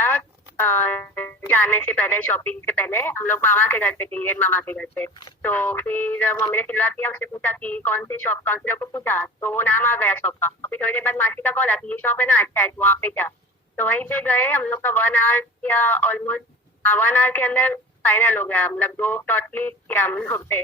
जाने से पहले, शॉपिंग से पहले हम लोग मामा के घर पे थे, मामा के घर पे। तो फिर मम्मी ने सिलवा किया, उससे पूछा कि कौन से शॉप, काउंसिलर को पूछा तो वो नाम आ गया शॉप का। फिर थोड़ी देर बाद मासी का कॉल आती, ये शॉप है ना, अच्छा है वहाँ पे जा। तो वहीं पे गए, हम लोग का 1 आवर या ऑलमोस्ट 1 आवर के अंदर फाइनल हो गया। मतलब 2 टोटली किया हम लोग पे।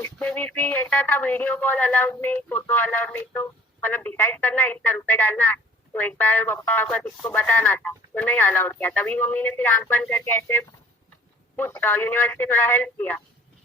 उसमें भी फिर ऐसा था, वीडियो कॉल अलाउड नहीं, फोटो अलाउड नहीं। तो मतलब डिसाइड करना है इतना रुपए डालना है, तो एक बार पापा को किसको बताना था, तो नहीं अलाउड किया। तभी मम्मी ने फिर आंख बंद करके ऐसे कुछ यूनिवर्स से थोड़ा हेल्प किया,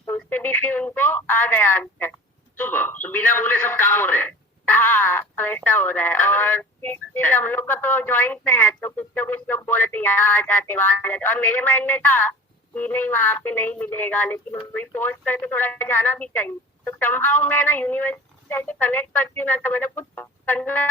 तो उससे भी फिर उनको आ गया आंसर। सुबह बिना बोले सब काम हो रहे हैं। हाँ, वैसा हो रहा है। और फिर हम लोग का तो जॉइंट में है, तो कुछ लोग बोल रहे थे यहाँ आ जाते, वहाँ आ जाते। और मेरे माइंड में था कि नहीं, वहाँ पे नहीं मिलेगा, लेकिन वही फोर्स करके थोड़ा जाना भी चाहिए। तो समहाउ मैं ना यूनिवर्स से ऐसे कनेक्ट करती हूँ ना, तो मतलब कुछ करना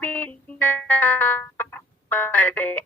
भी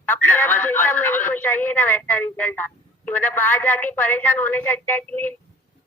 अपने आप जैसा मेरे को चाहिए ना वैसा रिजल्ट आ, मतलब बाहर जाके परेशान होने से अच्छा है कि नहीं।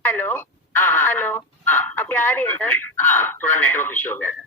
हेलो, हेलो, अब क्या आ रही है सर? हाँ, थोड़ा नेटवर्क इश्यू हो गया था।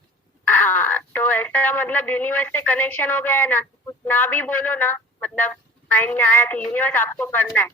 हाँ, तो ऐसा मतलब यूनिवर्स से कनेक्शन हो गया है ना, कुछ ना भी बोलो ना, मतलब माइंड में आया कि यूनिवर्स आपको करना है,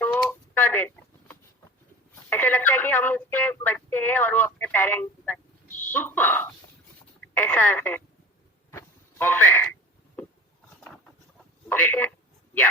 तो वो कर देते। ऐसा लगता है कि हम उसके बच्चे हैं और वो अपने पेरेंट्स हैं। सुपर, ऐसा है। परफेक्ट, या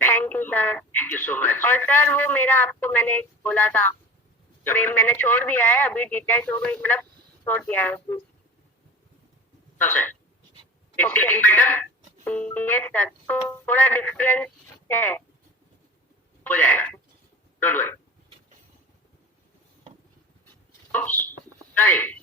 thank you sir, thank you so much. और सर वो मेरा आपको मैंने बोला था फ्रेम, मैंने छोड़ दिया है, अभी डिटेच हो गई, मतलब छोड़ दिया है। It's getting better? Yes sir, थोड़ा डिफरेंस है, हो जाएगा, डोंट वरी।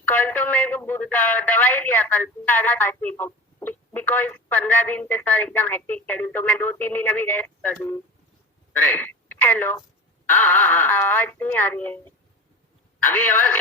कल तो मैं तो दवाई लिया, कल आधा खांसी को, बिकॉज 15 दिन से सर एकदम हेक्टिक शेड्यूल, तो मैं 2-3 दिन अभी रेस्ट कर रही हूँ। हेलो, हाँ, आवाज नहीं आ रही है? आ गई आवाज?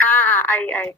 हाँ, आई।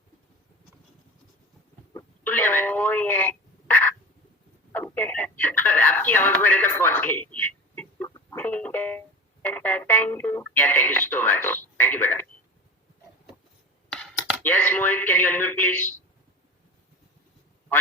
सुन लिया मैं। ओ ये ओके सर, आपकी आवाज मेरे तक पहुंच गई। ठीक है सर, थैंक यू। या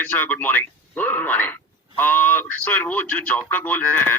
hi sir, good morning. Good morning. Sir वो जो जॉब का गोल है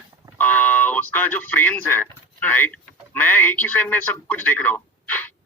उसका जो फ्रेम्स है, राइट, मैं एक ही फ्रेम में सब कुछ देख रहा हूँ।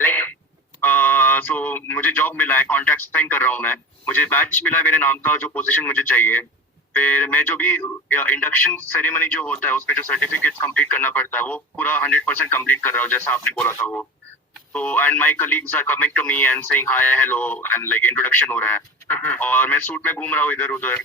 लाइक सो मुझे जॉब मिला है, कॉन्ट्रैक्ट साइन कर रहा हूँ मैं, मुझे बैच मिला है मेरे नाम का, जो पोजीशन मुझे चाहिए, फिर मैं जो भी इंडक्शन सेरेमनी जो होता है उसमें जो सर्टिफिकेट कंप्लीट करना पड़ता है वो पूरा 100% कंप्लीट कर रहा हूँ जैसा आपने बोला था वो। तो and my colleagues are coming to me and saying hi hello and like introduction हो रहा है, और मैं सूट में घूम रहा हूँ इधर उधर,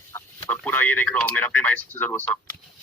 पूरा ये देख रहा हूँ, मेरा प्रीमाइसेस वो सब,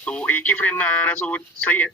तो एक ही फ्रेम में आ रहा है, सो वो सही है।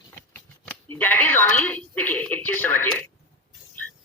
दैट इज ओनली, देखिए एक चीज समझिए,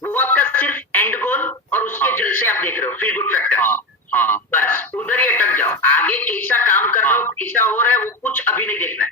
वो आपका सिर्फ एंड गोल और उसके जल से आप देख रहे हो फील गुड फैक्टर। हाँ बस उधर ही अटक जाओ, आगे कैसा काम कर रहे हो, कैसा हो रहा है, वो कुछ अभी नहीं देखना है।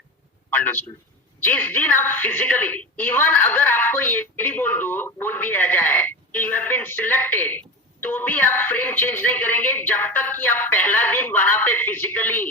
अंडरस्टूड। जिस दिन आप फिजिकली, इवन अगर आपको ये भी बोल दिया जाए कि यू हैव बीन सिलेक्टेड, तो भी आप फ्रेम चेंज नहीं करेंगे जब तक कि आप पहला दिन वहां पे फिजिकली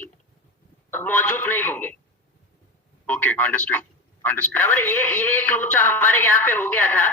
मौजूद नहीं होंगे। Okay, understood. बराबर। ये एक लोचा हमारे यहाँ पे हो गया था।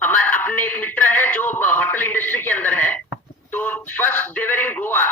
हमारे अपने एक मित्र है जो होटल इंडस्ट्री के अंदर है, तो फर्स्ट दे वर इन गोवा,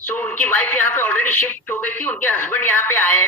सो उनकी वाइफ यहाँ पे ऑलरेडी शिफ्ट हो गई थी, उनके हस्बैंड यहाँ पे आए,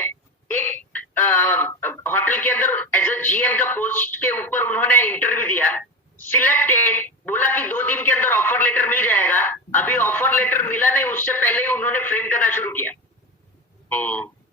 एक होटल के अंदर एज अ जीएम का पोस्ट के ऊपर उन्होंने इंटरव्यू दिया, सिलेक्टेड, बोला कि 2 दिन के अंदर ऑफर लेटर मिल जाएगा। अभी ऑफर लेटर मिला नहीं, उससे पहले ही उन्होंने फ्रेम करना शुरू किया।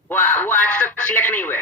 वो आज तक सिलेक्ट नहीं हुए।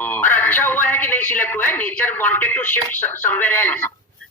और अच्छा हुआ है कि नहीं सिलेक्ट हुआ है, nature wanted to shift somewhere else.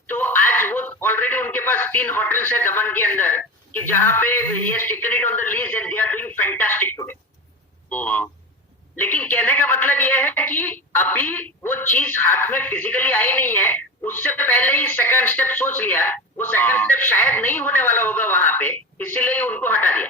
तो आज वो ऑलरेडी उनके पास 3 होटल्स है दमन के अंदर, कि जहां पे ही has taken it on the lease and they are doing fantastic today. लेकिन कहने का मतलब यह है कि अभी वो चीज हाथ में फिजिकली आई नहीं है, उससे पहले ही सेकंड स्टेप सोच लिया, वो सेकंड स्टेप शायद नहीं होने वाला होगा वहां पे, इसीलिए उनको हटा दिया।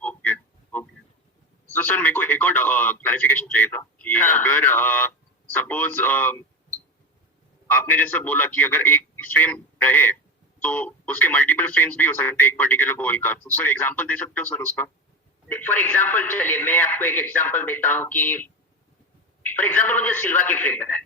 Okay okay. तो सर मेरे को एक और क्लैरिफिकेशन चाहिए था कि अगर सपोज आपने जैसे बोला कि अगर एक फ्रेम रहे तो उसके मल्टीपल फ्रेम्स भी हो सकते हैं एक पर्टिकुलर गोल का, तो सर एग्जांपल दे सकते हो सर उसका? फॉर एग्जाम्पल चलिए मैं आपको एक एग्जाम्पल देता हूँ कि फॉर एग्जाम्पल मुझे सिल्वा की फ्रेम बनाए।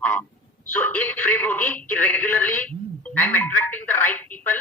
हाँ। सो एक फ्रेम होगी कि regularly I am attracting the right people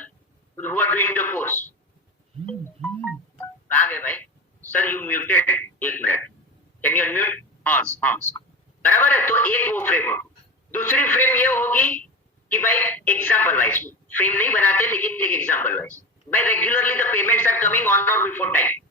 who are doing the course. कहाँ गए भाई? सर यू म्यूटेड, एक मिनट, कैन यू अनम्यूट? हाँ हाँ बराबर है। तो एक वो फ्रेम हो। दूसरी फ्रेम ये होगी कि भाई एग्जाम्पल वाइज, फ्रेम नहीं बनाते लेकिन एक एग्जाम्पल वाइज, भाई regularly the payments are coming on और बिफोर टाइम।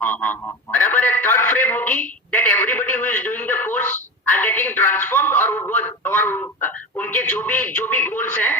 बराबर है। थर्ड फ्रेम होगी that everybody who is doing the course are getting transformed, और उनके जो भी गोल्स हैं,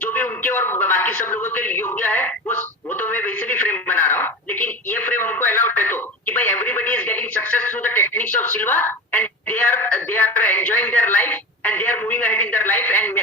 जो भी उनके और बाकी सब लोगों के योग्य है, वो तो मैं वैसे भी फ्रेम बना रहा हूँ, लेकिन ये फ्रेम हमको अलाउड है तो कि भाई everybody is getting success through the techniques of Silva and they are enjoying their life and they are moving ahead in their life and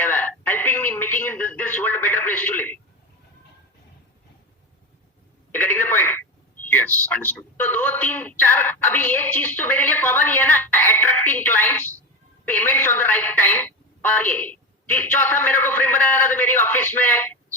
helping me making in this world a better place to live. You getting the point? Yes, understood. तो 2 3 4 अभी एक चीज तो मेरे लिए कॉमन ही है ना, attracting clients, payments on the right time, और ये चौथा मेरे को फ्रेम बनाना तो मेरी ऑफिस में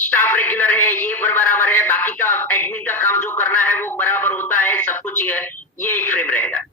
स्टाफ रेगुलर है, ये बराबर है, बाकी का एडमिन का काम जो करना है वो बराबर होता है, सब कुछ ये एक फ्रेम रहेगा।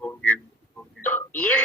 ओके। तो ये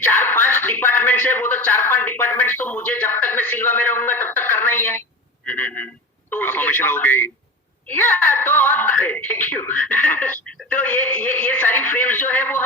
4-5 डिपार्टमेंट्स है, वो तो 4-5 डिपार्टमेंट्स तो मुझे जब तक मैं सिल्वा में रहूंगा तब तक करना ही है। तो हमेशा हो गई या तो थैंक यू। तो ये सारी फ्रेम्स जो है वो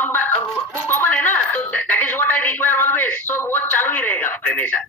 कॉमन है ना, तो that is what I require always, so वो चालू ही रहेगा हमेशा।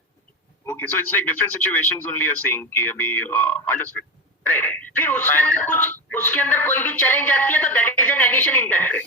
Okay, so it's like different situations only you are saying कि अभी अंडरस्टूड, राइट। फिर उसके अंदर कोई भी चैलेंज आती है तो that is an addition in that frame.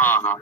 हां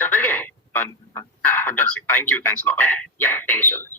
समझ गए? Fantastic, thank you, thanks a lot. Yeah thank you so much.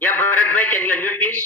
Yeah Bharat भाई, कैन यू अनम्यूट प्लीज?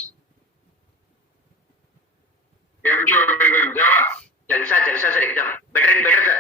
जलसा सर, एकदम बेटर एंड बेटर सर।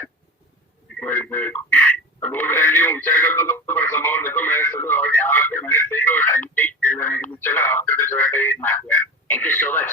बहुत टाइमली ऊंचा करतो तो पर समाव देखो मैं सब और यहां पे मैंने देखो टाइम टेक चला आफ्टर द जॉइन ना किया। Thank you so much.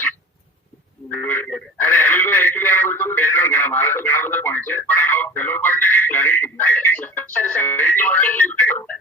अरे एमएल तो एक्चुअली हम तो बेटर घણા મારા તો ઘણા બધા પોઈન્ટ છે પણ એનો પહેલો પોઈન્ટ છે ક્લેરિટી सर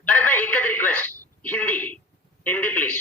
अरे भाई एक request, Hindi please.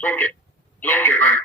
Okay fine.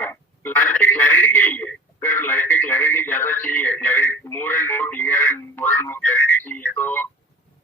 Life की क्लैरिटी के लिए, अगर लाइफ की क्लैरिटी ज्यादा चाहिए, clarity more and more clear and more clarity चाहिए, तो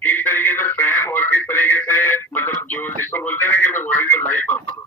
किस तरीके से फ्रेम और किस तरीके से मतलब जो जिसको बोलते हैं ना कि what is your life purpose,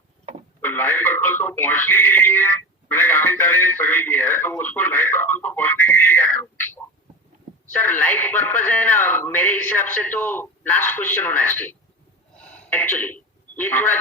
तो लाइफ पर्पस को पहुंचने के लिए मेरे हिसाब से तो लास्ट क्वेश्चन होना चाहिए एक्चुअली। ये थोड़ा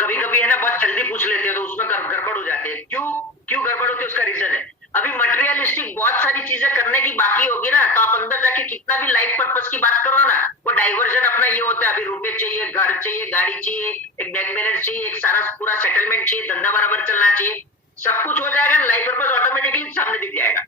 कभी कभी है ना बहुत जल्दी पूछ लेते हैं तो उसमें गड़बड़ हो जाते हैं। क्यों गड़बड़ होती है उसका रीजन है, अभी मटेरियलिस्टिक बहुत सारी चीजें करने की बाकी होगी ना, तो आप अंदर जाके कितना भी लाइफ पर्पस की बात करो ना, वो डाइवर्जन अपना ये होता है, अभी रुपए चाहिए, घर चाहिए, गाड़ी चाहिए, एक बैंक बैलेंस चाहिए, एक सारा पूरा सेटलमेंट चाहिए, धंधा बराबर चलना चाहिए, सब कुछ हो जाएगा, लाइफ पर्पस ऑटोमेटिकली सामने दिख जाएगा।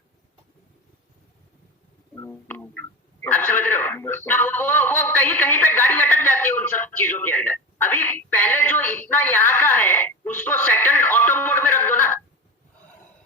आप समझ रहे हो? वो कहीं पे गाड़ी अटक जाती है उन सब चीजों के अंदर। अभी पहले जो इतना यहाँ का है उसको सेटल्ड ऑटो मोड में रख दो ना,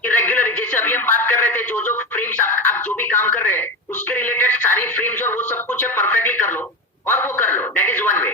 इरेगुलर, जैसे अभी हम बात कर रहे थे, जो फ्रेम्स आप जो भी काम कर रहे हैं उसके रिलेटेड सारी फ्रेम्स और वो सब कुछ है परफेक्टली कर लो और वो कर लो, दैट इज वन वे।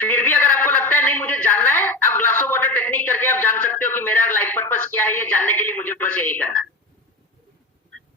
फिर भी अगर आपको लगता है नहीं मुझे जानना है, आप ग्लास ऑफ वाटर टेक्निक करके आप जान सकते हो कि मेरा लाइफ पर्पस क्या है, ये जानने के लिए मुझे बस यही करना है।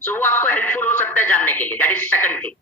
सो वो आपको हेल्पफुल हो सकता है जानने के लिए, दैट इज सेकंड थिंग।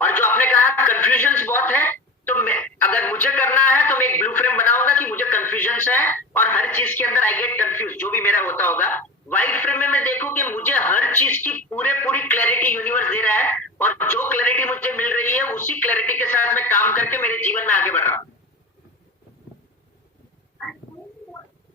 और जो आपने कहा कंफ्यूजन्स बहुत है, तो अगर मुझे करना है तो मैं एक ब्लू फ्रेम बनाऊंगा कि मुझे कंफ्यूजन्स है और हर चीज के अंदर आई गेट कंफ्यूज, जो भी मेरा होता होगा। व्हाइट फ्रेम में मैं देखूं कि मुझे हर चीज की पूरी क्लैरिटी यूनिवर्स दे रहा है और जो क्लैरिटी मुझे मिल रही है उसी क्लैरिटी के साथ मैं काम करके मेरे जीवन में आगे बढ़ रहा हूं।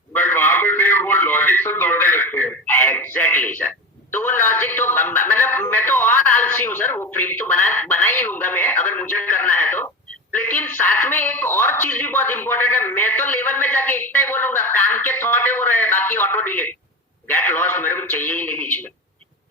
बट वहां पे फिर वो लॉजिक से दौड़ने लगते हैं। एग्जैक्टली सर, तो वो लॉजिक तो मतलब मैं तो और आलसी हूँ सर, वो फ्रेम तो बना ही लूंगा मैं अगर मुझे करना है तो। लेकिन साथ में एक और चीज भी बहुत इंपॉर्टेंट है, मैं तो लेवल में जाके इतना ही बोलूंगा, काम के थॉट है वो रहे, बाकी ऑटो डिलीट, गेट लॉस्ट मेरे को चाहिए ही नहीं बीच में,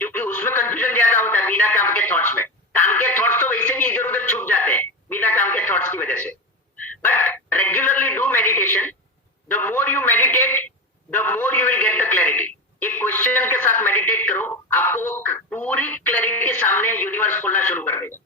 क्योंकि उसमें कंफ्यूजन ज्यादा होता है बिना काम के थॉट्स में। काम के थॉट्स तो वैसे भी इधर उधर छुप जाते हैं बिना काम के थॉट्स की वजह से। But regularly do meditation, the more you meditate the more you will get the clarity. एक क्वेश्चन के साथ मेडिटेट करो, आपको वो पूरी क्लैरिटी सामने यूनिवर्स खोलना शुरू कर देगा।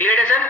क्लियर है सर?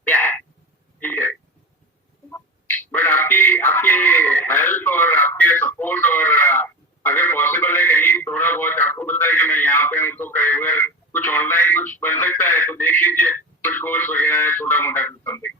ठीक है। बट आपकी हेल्प और आपके सपोर्ट और अगर पॉसिबल है कहीं थोड़ा बहुत आपको पता है कि मैं यहाँ पे हूँ तो कई बार कुछ ऑनलाइन कुछ बन सकता है तो देख लीजिए, कुछ कोर्स वगैरह छोटा मोटा कुछ something.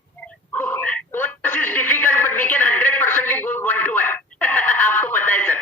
Course is difficult, but we can 100% go 1-to-1. आपको पता है सर,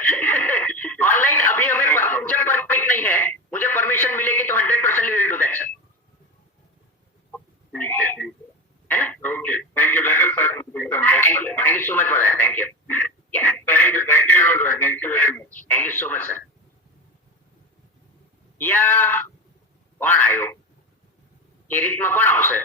ऑनलाइन अभी हमें मुझे परमिट नहीं है, मुझे परमिशन मिलेगी तो 100% we will do that, sir. ठीक है ना? Okay, thank you sir. Thank you so much for that. Thank you. Yeah. Thank you very much. Thank you so much, sir. या કોણ આવ્યો એ રીતમાં કોણ આવશે?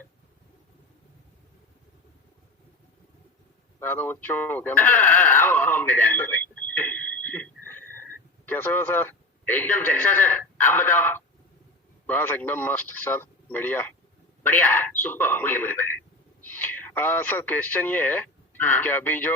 तो उच्चो क्या आओ मैदान में भाई। कैसे हो सर? एकदम जलसा सर, आप बताओ। बस एकदम मस्त सर, बढ़िया बढ़िया, सुपर। बोलिए। सर क्वेश्चन ये है कि अभी जो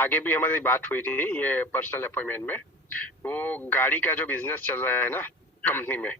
आगे भी हमारी बात हुई थी ये पर्सनल अपॉइंटमेंट में, वो गाड़ी का जो बिजनेस चल रहा है ना कंपनी में,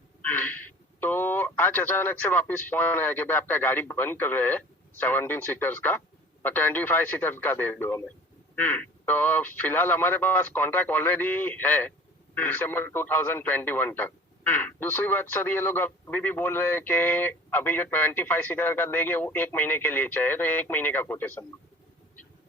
तो आज अचानक से वापस फोन आया कि भाई आपका गाड़ी बंद कर रहे हैं 17 सीटर्स का और 25 सीटर का दे दो हमें। तो फिलहाल हमारे पास कॉन्ट्रैक्ट ऑलरेडी है दिसंबर 2021 तक। दूसरी बात सर, ये लोग अभी भी बोल रहे हैं कि अभी जो 25 सीटर का देंगे वो 1 महीने के लिए चाहिए, तो 1 महीने का कोटेशन,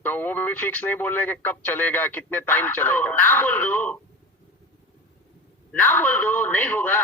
तो वो भी फिक्स नहीं बोल रहे कि कब चलेगा, कितने टाइम चलेगा। ना बोल दो, नहीं होगा।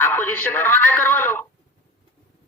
आपको जिससे करवाना है करवा लो।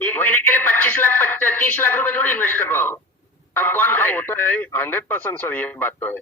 1 महीने के लिए 25 लाख 30 लाख रुपए थोड़ी इन्वेस्ट करवाओ। अब कौन करेगा? वो तो है 100% सर, ये बात तो है।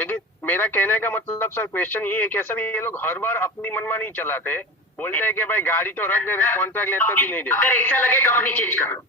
लेकिन मेरा कहने का मतलब सर क्वेश्चन ये है कि सर ये लोग हर बार अपनी मनमानी चलाते, बोलते हैं कि भाई गाड़ी तो रख दे रहे, कॉन्ट्रैक्ट लेटर भी नहीं देते। अगर ऐसा लगे कंपनी चेंज कर लो।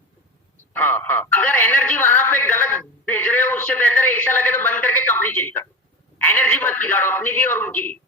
हाँ। अगर एनर्जी वहां पे गलत भेज रहे हो उससे बेहतर है ऐसा लगे तो बंद करके कंपनी चेंज कर लो। एनर्जी मत बिगाड़ो अपनी भी और उनकी भी।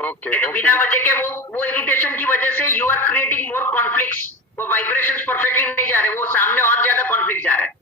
ओके। बिना वजह के वो इरिटेशन की वजह से you are creating more conflicts. वो वाइब्रेशंस परफेक्टली नहीं जा रहे, वो सामने और ज्यादा कॉन्फ्लिक्ट जा रहा है।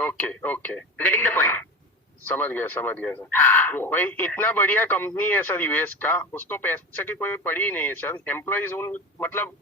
Okay getting the point? समझ गया सर। हाँ, वो भाई इतना बढ़िया कंपनी है सर यूएस का, उसको पैसे की कोई पड़ी ही नहीं है सर। एम्प्लॉइज मतलब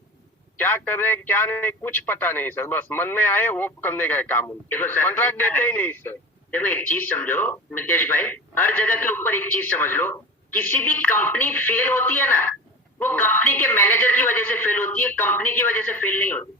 क्या कर रहे क्या नहीं कुछ पता नहीं सर, बस मन में आए वो करने का काम, कॉन्ट्रैक्ट देते ही नहीं सर। देखो एक चीज समझो नितेश भाई, हर जगह के ऊपर एक चीज समझ लो, किसी भी कंपनी फेल होती है ना, वो कंपनी के मैनेजर की वजह से फेल होती है, कंपनी की वजह से फेल नहीं होती।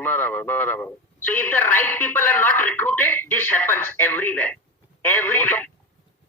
बराबर। So if the right people are not recruited, this happens everywhere.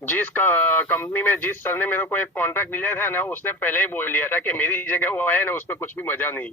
जी जिस कंपनी में जिस सर ने मेरे को एक कॉन्ट्रैक्ट दिया था ना, उसने पहले ही बोल दिया था कि मेरी जगह वो आया ना, उसमें कुछ भी मजा नहीं,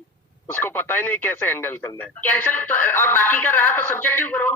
उसको पता ही नहीं कैसे हैंडल करना है। कैंसिल तो, और बाकी का रहा तो सब्जेक्टिव करो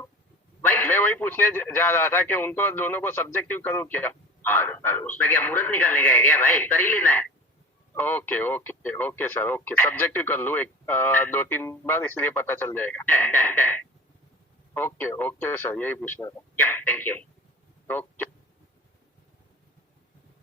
भाई। मैं वही पूछने जा रहा था कि उनको दोनों को सब्जेक्टिव करूँ क्या? और उसमें क्या मुहूर्त निकालने का है क्या भाई? कर ही लेना है। Okay okay okay sir, okay subjective कर लूँ 2-3 बार, इसलिए पता चल जाएगा। डन। ओके ओके सर, यही पूछना था। Thank you. ओके।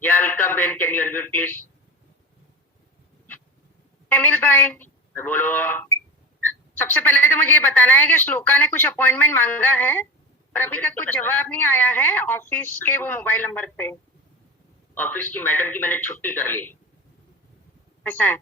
या Alka ben, can you unmute please? Amil भाई बोलो। सबसे पहले तो मुझे ये बताना है कि श्लोका ने कुछ अपॉइंटमेंट मांगा है पर अभी तक कुछ जवाब नहीं आया है ऑफिस के वो मोबाइल नंबर पे। ऑफिस की मैडम की मैंने छुट्टी कर ली। ऐसा है?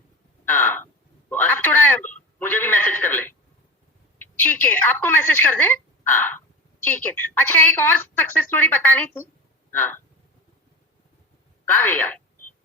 हाँ, तो आप थोड़ा मुझे भी मैसेज कर ले। ठीक है, आपको मैसेज कर दे। हाँ ठीक है। अच्छा, एक और सक्सेस स्टोरी बतानी थी। हाँ, कहाँ गई आप?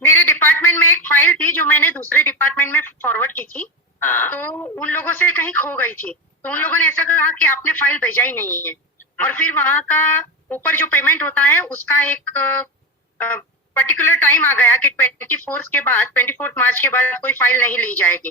मेरे डिपार्टमेंट में एक फाइल थी जो मैंने दूसरे डिपार्टमेंट में फॉरवर्ड की थी। हाँ। तो उन लोगों से कहीं खो गई थी, तो उन लोगों ने ऐसा कहा कि आपने फाइल भेजा ही नहीं है। और फिर वहां का ऊपर जो पेमेंट होता है उसका एक पर्टिकुलर टाइम आ गया कि 24 मार्च के बाद कोई फाइल नहीं ली जाएगी।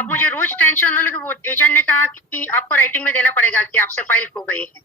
अब मुझे रोज टेंशन होने लगी। वो एजेंट ने कहा कि आपको राइटिंग में देना पड़ेगा कि आपसे फाइल खो गई है।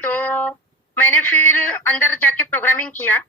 तो मैंने फिर अंदर जाके प्रोग्रामिंग किया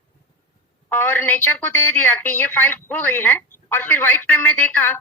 और नेचर को दे दिया कि ये फाइल खो गई है, और फिर व्हाइट फ्रेम में देखा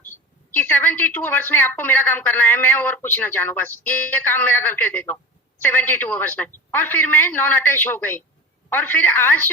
कि 72 आवर्स में आपको मेरा काम करना है, मैं और कुछ ना जानू, बस ये काम मेरा करके दे दो 72 आवर्स में। और फिर मैं नॉन अटैच हो गई। और फिर आज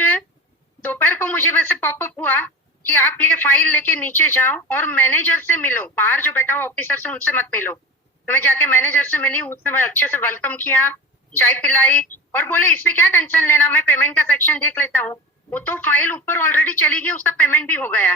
दोपहर को मुझे वैसे पॉपअप हुआ कि आप ये फाइल लेके नीचे जाओ और मैनेजर से मिलो, बाहर जो बैठा हुआ ऑफिसर से उनसे मत मिलो। तो मैं जाके मैनेजर से मिली, उसने मैं अच्छे से वेलकम किया, चाय पिलाई और बोले इसमें क्या टेंशन लेना, मैं पेमेंट का सेक्शन देख लेता हूँ। वो तो फाइल ऊपर ऑलरेडी चली गई, उसका पेमेंट भी हो गया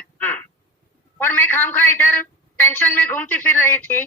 और मैं खामखा इधर टेंशन में घूमती फिर रही थी।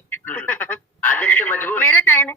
आदत से मजबूर। मेरे कहने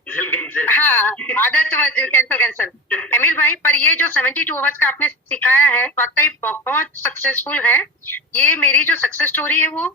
हाँ, आदत से मजबूर। कैंसिल। अमिल भाई, पर ये जो 72 आवर्स का आपने सिखाया है वाकई बहुत सक्सेसफुल है। ये मेरी जो सक्सेस स्टोरी है वो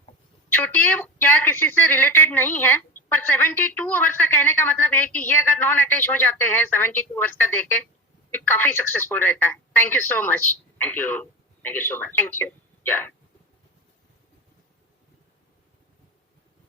छोटी है, क्या किसी से रिलेटेड नहीं है, पर 72 आवर्स का कहने का मतलब है कि ये अगर नॉन अटैच हो जाते हैं 72 आवर्स का देके, तो काफी सक्सेसफुल रहता है। Thank you so much. Thank you so much. Thank you.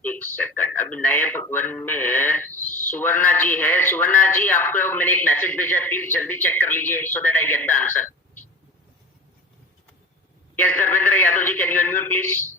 एक सेकंड, अभी नए भगवान में सुवर्णा जी है। सुवर्णा जी, आपको मैंने एक मैसेज भेजा, प्लीज जल्दी चेक कर लीजिए so that I get the answer. Yes, Dharmendra Yadav ji, can you unmute please?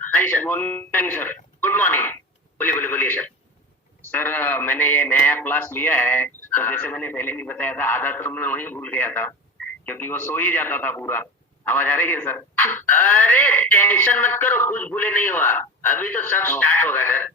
हाँ जी sir. Morning sir. Good morning. बोलिए सर। सर, मैंने ये नया क्लास लिया है, तो जैसे मैंने पहले भी बताया था, आधा तो मैं वहीं भूल गया था क्योंकि वो सो ही जाता था पूरा। आवाज आ रही है सर? अरे टेंशन मत करो, कुछ भूले नहीं हुआ, अभी तो सब स्टार्ट होगा सर।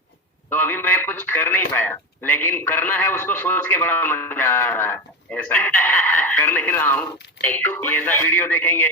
तो अभी मैं कुछ कर नहीं पाया, लेकिन करना है उसको सोच के बड़ा मजा आ रहा है। ऐसा कर नहीं रहा हूँ, ऐसा वीडियो देखेंगे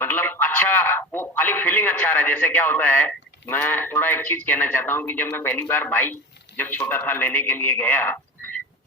मतलब अच्छा, वो खाली फीलिंग अच्छा आ रहा है। जैसे क्या होता है, मैं थोड़ा एक चीज कहना चाहता हूँ कि जब मैं पहली बार बाइक जब छोटा था लेने के लिए गया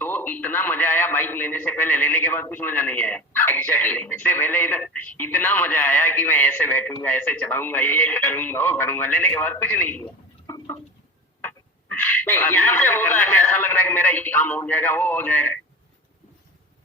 तो इतना मजा आया, बाइक लेने से पहले। लेने के बाद कुछ मजा नहीं आया। एग्जैक्टली। इससे पहले इतना मजा आया कि मैं ऐसे बैठूंगा, ऐसे चलाऊंगा, ये करूंगा, वो करूंगा। लेने के बाद कुछ नहीं हुआ। यहाँ पे होगा ऐसा लग रहा है कि मेरा ये काम हो जाएगा, वो हो जाएगा।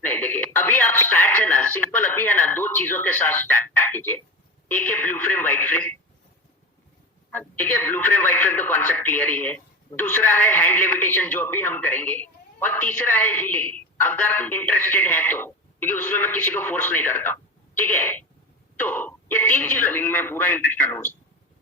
नहीं, देखिए अभी आप स्टार्ट है ना, सिंपल अभी है ना, 2 चीजों के साथ स्टार्ट कीजिए। एक है ब्लू फ्रेम व्हाइट फ्रेम, ठीक है, ब्लू फ्रेम व्हाइट फ्रेम तो कॉन्सेप्ट क्लियर ही है। दूसरा है हैंड लेविटेशन जो अभी हम करेंगे, और तीसरा है हीलिंग, अगर इंटरेस्टेड है तो, क्योंकि उसमें मैं किसी को फोर्स नहीं करता, ठीक है। तो ये 3 चीजों में पूरा इंटरेस्टेड हूँ।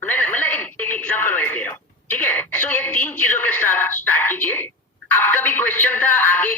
नहीं, मतलब एक एग्जांपल वाइज दे रहा हूँ, ठीक है। सो ये 3 चीजों के साथ स्टार्ट कीजिए। आपका भी क्वेश्चन था आगे,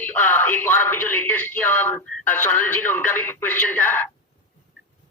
एक और अभी जो लेटेस्ट किया सोनल जी ने, उनका भी क्वेश्चन था।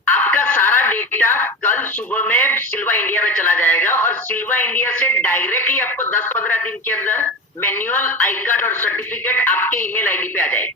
आपका सारा डेटा कल सुबह में सिल्वा इंडिया में चला जाएगा और सिल्वा इंडिया से डायरेक्टली आपको 10-15 दिन के अंदर मैनुअल आई कार्ड और सर्टिफिकेट आपके ईमेल आईडी पे आ जाएगी,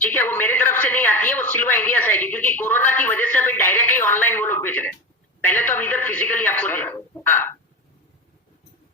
ठीक है। वो मेरे तरफ से नहीं आती है, वो सिल्वा इंडिया से आएगी, क्योंकि कोरोना की वजह से अभी डायरेक्टली ऑनलाइन वो लोग भेज रहे हैं। पहले तो हम इधर फिजिकली आपको दे। हाँ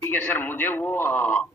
ठीक है सर, मुझे वो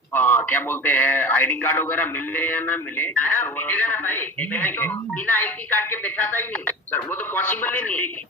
क्या बोलते हैं, आईडी कार्ड वगैरह मिले या ना मिले? मिलेगा ना भाई, मैं तो बिना आईडी कार्ड के बैठा था ही नहीं सर, वो तो पॉसिबल ही नहीं है,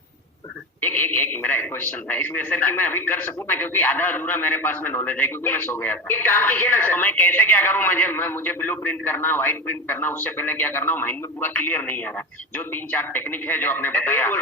एक मेरा एक क्वेश्चन था इसमें सर कि मैं अभी कर सकूं ना, क्योंकि आधा अधूरा मेरे पास में नॉलेज है, क्योंकि मैं सो गया था। एक काम कीजिए ना सर, तो मैं कैसे क्या करूं, मुझे ब्लू प्रिंट करना, व्हाइट प्रिंट करना, उससे पहले क्या करना, माइंड में पूरा क्लियर नहीं आ रहा। जो 3-4 टेक्निक है जो आपने बताया, तो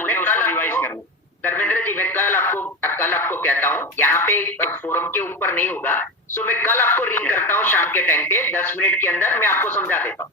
मुझे उसको रिवाइज करना। धर्मेंद्र जी, मैं कल आपको कहता हूँ, यहाँ पे फोरम के ऊपर नहीं होगा, सो मैं कल आपको रिंग करता हूँ शाम के टाइम पे, 10 मिनट के अंदर मैं आपको समझा देता हूँ,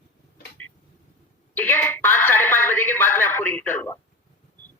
ठीक है? 5-5:30 बजे के बाद मैं आपको रिंग करूंगा।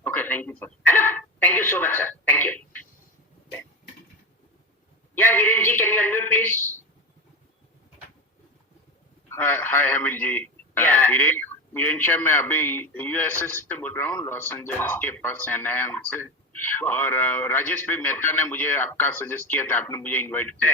Okay, thank you sir. है ना? Thank you so much sir, thank you. या Hiren ji, can you unmute please? Hi Hamir ji. Yeah. Viren Shah, मैं अभी यूएसए से बोल रहा हूँ, लॉस एंजल्स के पास एनाहाइम से। और राजेश भाई मेहता ने मुझे आपका सजेस्ट किया था, आपने मुझे इनवाइट किया।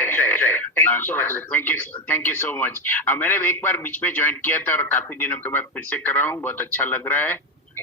Thank you so much. मैंने एक बार बीच में ज्वाइन किया था और काफी दिनों के बाद फिर से कर रहा हूँ, बहुत अच्छा लग रहा है।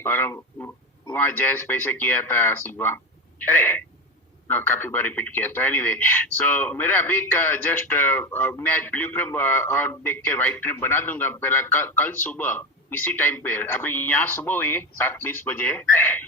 और वहाँ जैस भाई से किया था सिल्वा, काफी बार रिपीट किया था। एनीवे, सो मेरा अभी जस्ट मैं आज ब्लू फ्रेम और देख के व्हाइट फ्रेम बना दूंगा पहला कल सुबह इसी टाइम पे। अभी यहाँ सुबह हुई है 7:20 बजे,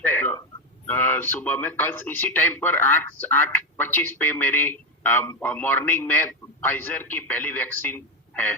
तो सुबह में कल इसी टाइम पर 8:25 पे मेरी मॉर्निंग में फाइजर की पहली वैक्सीन है।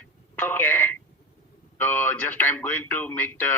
Okay, so just I'm going to make the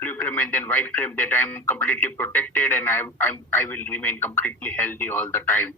blue frame and then white frame that I'm completely protected and I will remain completely healthy all the time.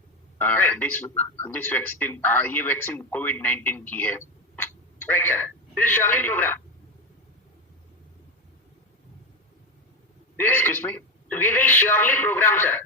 This vaccine, ये वैक्सीन COVID-19 की है। Right sir, this is surely program. Excuse me? We will surely program sir.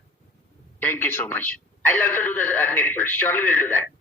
Thank you so much. I'll also do the needful. Surely we'll do that.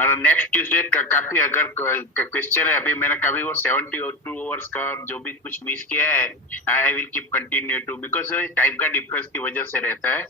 और नेक्स्ट ट्यूसडे काफी अगर क्वेश्चन है, अभी मैंने कभी वो 72 आवर्स का जो भी कुछ मिस किया है, I will keep continue to, because time का डिफरेंस की वजह से रहता है।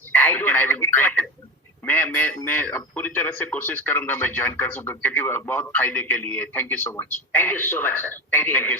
मैं पूरी तरह से कोशिश करूंगा मैं ज्वाइन कर सकूं, क्योंकि बहुत फायदे के लिए। Thank you so much. Thank you so much sir, thank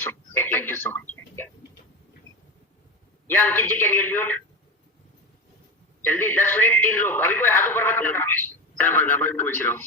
you so much. या अंकित जी, कैन यू अनम्यूट जल्दी? 10 मिनट, 3 लोग। अभी कोई हाथ ऊपर मत करना प्लीज। सर फटाफट पूछ रहा हूँ।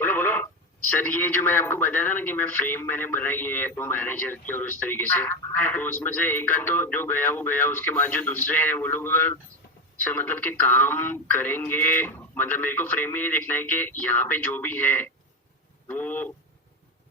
बोलो। सर ये जो मैं आपको बताया था ना कि मैं फ्रेम मैंने बनाई है वो मैनेजर की और उस तरीके से, तो उसमें से एक तो जो गया वो गया, उसके बाद जो दूसरे हैं वो लोग अगर सर मतलब कि काम करेंगे, मतलब मेरे को फ्रेम में ये देखना है कि यहाँ पे जो भी है वो,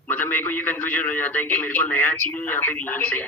मतलब मेरे को ये कंफ्यूजन हो जाता है कि मेरे को नया चाहिए या फिर ये सही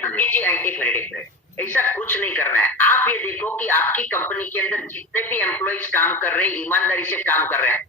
है। ऐसा कुछ नहीं करना है। आप ये देखो कि आपकी कंपनी के अंदर जितने भी एम्प्लॉइज काम कर रहे हैं, ईमानदारी से काम कर रहे हैं,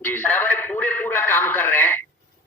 बराबर पूरा काम कर रहे हैं,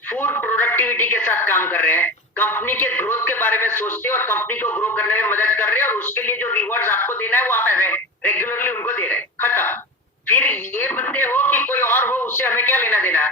फुल प्रोडक्टिविटी के साथ काम कर रहे हैं, कंपनी के ग्रोथ के बारे में सोचते हैं और कंपनी को ग्रो करने में मदद कर रहे हैं, और उसके लिए जो रिवॉर्ड्स आपको देना है वो आप रेगुलरली उनको दे रहे हैं। खत्म। फिर ये बंदे हो कि कोई और हो, उससे हमें क्या लेना देना?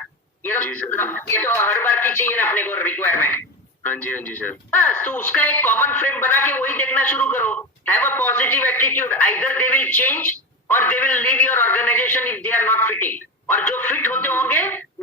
ये तो हर बार की चाहिए ना अपने को रिक्वायरमेंट। हाँ जी सर। बस, तो उसका एक कॉमन फ्रेम बना के वही देखना शुरू करो। Have a positive attitude, either they will change or they will leave your organisation if they are not fitting. और जो फिट होते होंगे,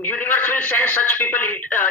universe will send such people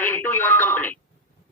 into your company.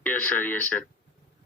Yes sir.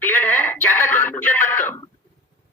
Clear है? ज्यादा कंफ्यूजन मत करो।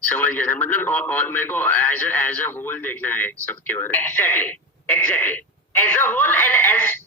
समझ गया सर, मतलब और मेरे को एज अ होल देखना है सबके बारे में। Exactly as a whole and as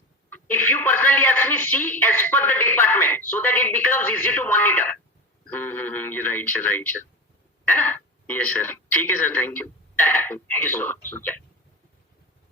if you personally ask me, see as per the department so that it becomes easy to monitor. ये राइट सर है ना? यस सर, ठीक है sir, thank you so much.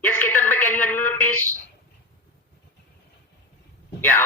Yes Ketan भाई, कैन यू अनम्यूट प्लीज? या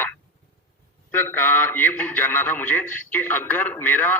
सर ये जानना था मुझे कि अगर मेरा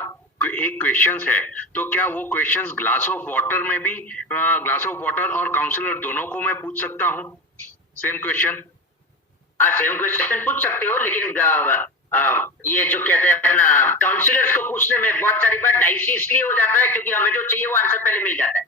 एक क्वेश्चंस है तो क्या वो क्वेश्चंस ग्लास ऑफ वाटर में भी, ग्लास ऑफ वाटर और काउंसलर दोनों को मैं पूछ सकता हूँ सेम क्वेश्चन? सेम क्वेश्चन पूछ सकते हो, लेकिन ये जो कहते हैं ना, काउंसलर्स को पूछने में बहुत सारी बार डाइसी इसलिए हो जाता है क्योंकि हमें जो चाहिए वो आंसर पहले मिल जाता है।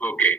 Okay,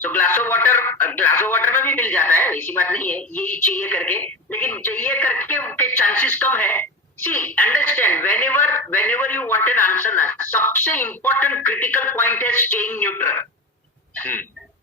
so glass of water में भी मिल जाता है, ऐसी बात नहीं है यही चाहिए करके, लेकिन चाहिए करके के चांसेस कम है। See understand, whenever you want an answer ना, सबसे इंपॉर्टेंट क्रिटिकल पॉइंट है स्टेइंग न्यूट्रल।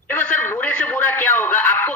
देखो सर, बुरे से बुरा क्या होगा आपको?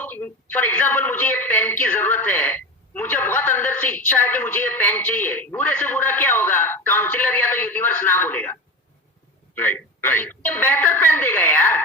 फॉर एग्जाम्पल, मुझे ये पेन की जरूरत है, मुझे बहुत अंदर से इच्छा है कि मुझे ये पेन चाहिए। बुरे से बुरा क्या होगा? काउंसलर या तो यूनिवर्स ना बोलेगा। राइट। ये बेहतर पेन देगा यार।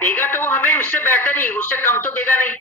देगा तो वो हमें उससे बेहतर ही, उससे कम तो देगा नहीं।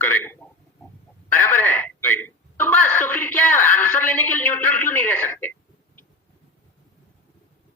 करेक्ट, बराबर है। राइट। तो बस, तो फिर क्या आंसर लेने के लिए न्यूट्रल क्यों नहीं रह सकते?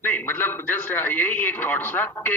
नहीं, मतलब जस्ट यही एक थॉट था कि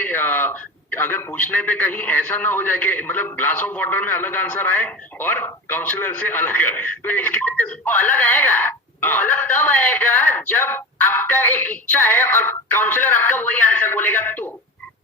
अगर पूछने पे कहीं ऐसा ना हो जाए कि मतलब ग्लास ऑफ वाटर में अलग आंसर आए और काउंसलर से अलग है, तो इसके वो अलग आएगा, वो अलग तब आएगा जब आपका एक इच्छा है और काउंसलर आपका वही आंसर बोलेगा तो।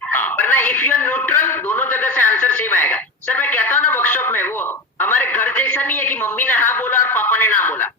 वरना इफ यू आर न्यूट्रल, दोनों जगह से आंसर सेम आएगा। सर मैं कहता हूँ ना वर्कशॉप में, वो हमारे घर जैसा नहीं है कि मम्मी ने हाँ बोला और पापा ने ना बोला।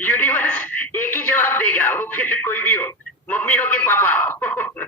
यूनिवर्स एक ही जवाब देगा, वो फिर कोई भी हो, मम्मी हो कि पापा हो।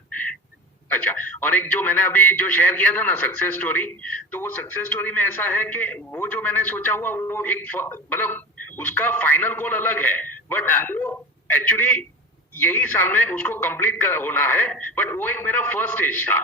अच्छा, और एक जो मैंने अभी जो शेयर किया था ना सक्सेस स्टोरी, तो वो सक्सेस स्टोरी में ऐसा है कि वो जो मैंने सोचा हुआ वो एक मतलब उसका फाइनल गोल अलग है, बट वो एक्चुअली यही साल में उसको कंप्लीट होना है, बट वो एक मेरा फर्स्ट स्टेज था।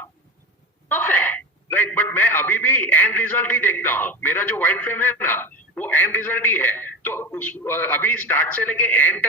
राइट, बट मैं अभी भी एंड रिजल्ट ही देखता हूँ। मेरा जो व्हाइट फ्रेम है ना, वो एंड रिजल्ट ही है। तो उस अभी स्टार्ट से लेके एंड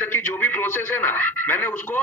तक की जो भी प्रोसेस है ना, मैंने उसको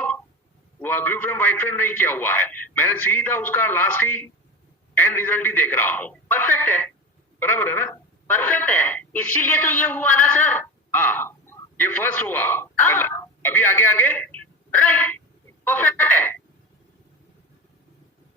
वो ब्लू फ्रेम व्हाइट फ्रेम नहीं किया हुआ है, मैंने सीधा उसका लास्ट ही एंड रिजल्ट ही देख रहा हूँ। परफेक्ट है, बराबर है ना? परफेक्ट है, इसीलिए तो ये हुआ ना सर। हाँ, ये फर्स्ट हुआ, अभी आगे आगे राइट, परफेक्ट है।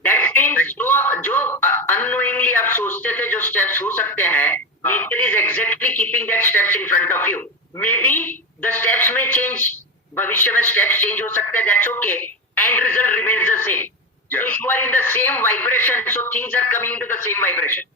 दैट मीन्स जो अननोइंगली आप सोचते थे जो स्टेप्स हो सकते हैं, nature is exactly keeping that steps in front of you. May be the steps में चेंज, भविष्य में स्टेप्स चेंज हो सकते हैं, that's okay, and result remains the same. So if you are in the same vibration, so things are coming into the same vibration.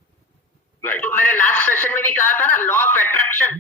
Right. तो मैंने लास्ट सेशन में भी कहा था ना, लॉ ऑफ अट्रैक्शन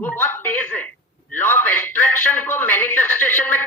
वो बहुत तेज है। लॉ ऑफ अट्रैक्शन को मैनिफेस्टेशन में,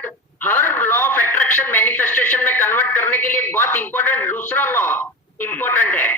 हर लॉ ऑफ अट्रैक्शन मैनिफेस्टेशन में कन्वर्ट करने के लिए एक बहुत इंपॉर्टेंट दूसरा लॉ इंपॉर्टेंट है,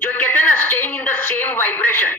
जो कहते हैं ना staying in the same vibration.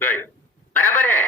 Right, बराबर है।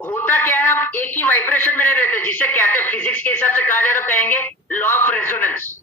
होता क्या है, हम एक ही वाइब्रेशन में नहीं रहते, जिसे कहते हैं फिजिक्स के हिसाब से कहा जाए तो कहेंगे law of resonance.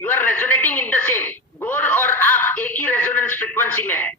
You are resonating in the same goal, और आप एक ही रेजोनेंस फ्रीक्वेंसी में है।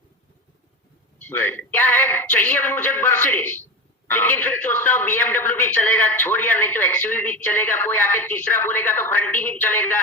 राइट, क्या है, चाहिए मुझे मर्सिडीज, लेकिन फिर सोचता हूँ BMW भी चलेगा, छोड़ या नहीं तो XUV भी चलेगा, कोई आके तीसरा बोलेगा तो फ्रंटी भी चलेगा।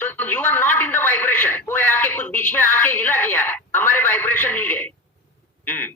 तो you are not in the vibration. कोई आके कुछ बीच में आके हिला गया, हमारे वाइब्रेशन हिल गए।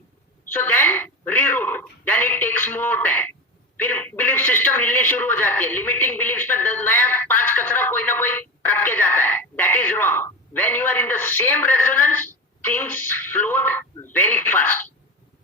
So then reroute, then it takes more time. फिर बिलीफ सिस्टम हिलनी शुरू हो जाती है, लिमिटिंग बिलीफ्स में नया 5 कचरा कोई ना कोई रख के जाता है। That is wrong. When you are in the same resonance, things float very fast.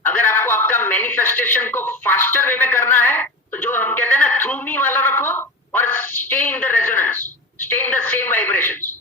अगर आपको आपका मैनिफेस्टेशन को फास्टर वे में करना है, तो जो हम कहते हैं ना थ्रू मी वाला रखो, और stay in the resonance, stay in the same vibrations.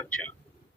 अच्छा,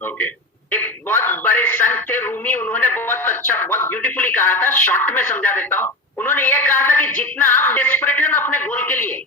ओके। एक बहुत बड़े संत थे रूमी, उन्होंने बहुत अच्छा, बहुत ब्यूटीफुली कहा था, शॉर्ट में समझा देता हूं। उन्होंने यह कहा था कि जितना आप डेस्परेट है ना अपने गोल के लिए,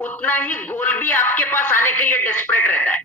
उतना ही गोल भी आपके पास आने के लिए डेस्परेट रहता है।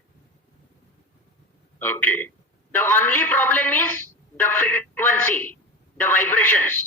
Okay. The only problem is the frequency, the vibrations.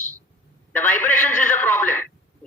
The vibrations is a problem.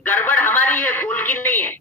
गड़बड़ हमारी है, गोल की नहीं है।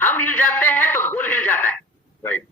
हम हिल जाते हैं तो गोल हिल जाता है। राइट,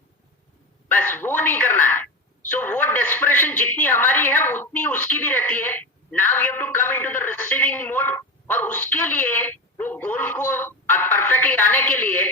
बस वो नहीं करना है। सो वो डेस्परेशन जितनी हमारी है उतनी उसकी भी रहती है। Now we have to come into the receiving mode, और उसके लिए वो गोल को परफेक्टली आने के लिए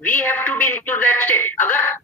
we have to be into that state. अगर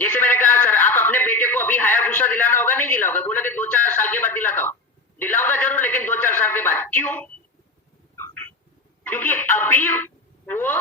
जैसे मैंने कहा सर, आप अपने बेटे को अभी हायाबुसा दिलाना होगा, नहीं दिलाओगे, बोला कि 2-4 साल के बाद दिलाता हूं। दिलाऊंगा जरूर, लेकिन 2-4 साल के बाद। क्यों? क्योंकि अभी वो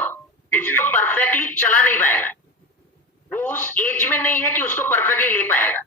उसको परफेक्टली चला नहीं पाएगा, वो उस एज में नहीं है कि उसको परफेक्टली ले पाएगा।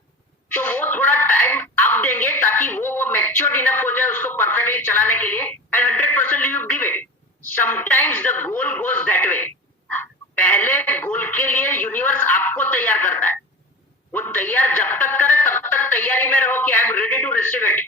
तो वो थोड़ा टाइम आप देंगे ताकि वो मैच्योर्ड इनफ हो जाए उसको परफेक्टली चलाने के लिए, and 100% you give it. Sometimes the goal goes that way. पहले गोल के लिए यूनिवर्स आपको तैयार करता है। वो तैयार जब तक करे तब तक तैयारी में रहो कि I am ready to receive it.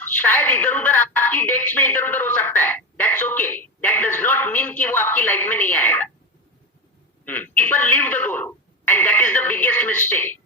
शायद इधर उधर आपकी डेट्स में इधर उधर हो सकता है, that's okay. That does not mean कि वो आपकी लाइफ में नहीं आएगा। People leave the goal, and that is the biggest mistake.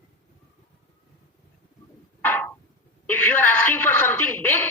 If you are asking for something big,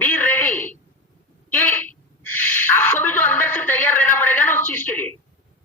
be ready कि आपको भी तो अंदर से तैयार रहना पड़ेगा ना उस चीज के लिए।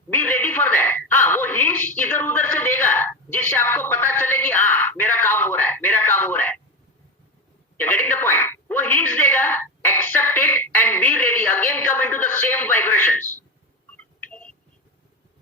Be ready for that। हाँ, वो हिंट्स इधर उधर से देगा जिससे आपको पता चले कि हाँ मेरा काम हो रहा है, मेरा काम हो रहा है। You're getting the point? वो हिंट्स देगा, accept it and be ready। Again come into the same vibrations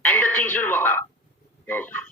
and the things will work out। Okay,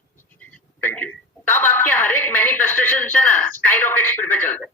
thank you. तब आपके हर एक मैनिफेस्टेशन से ना स्काई रॉकेट स्पीड पे चलते हैं।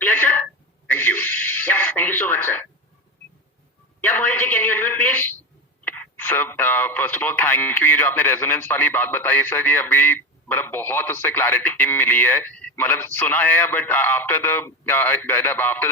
Clear sir? Thank you. Yup, thank you so much sir. Yeah Mohit ji, can you unmute please? First of all thank you, ये जो आपने रेजोनेंस वाली बात बताई सर, ये अभी मतलब बहुत उससे क्लैरिटी मिली है, मतलब सुना है but after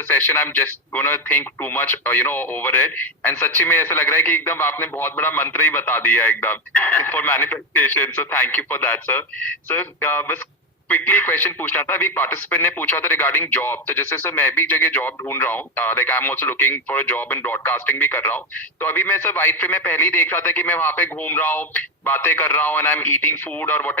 the session I am just gonna think too much over it, and सच्ची में ऐसा लग रहा है कि एकदम आपने बहुत बड़ा मंत्र ही बता दिया एकदम for manifestation, so thank you for that sir. Sir बस क्विकली क्वेश्चन पूछना था, अभी पार्टिसिपेंट ने पूछा था रिगार्डिंग जॉब, तो जैसे सर मैं भी जगह जॉब ढूंढ रहा हूँ, like I am also looking for a job in broadcasting भी कर रहा हूँ, तो अभी मैं सर वाइट पे मैं पहले ही देख रहा था कि मैं वहां पे घूम रहा हूँ, बातें कर रहा हूँ and I am eating food और वट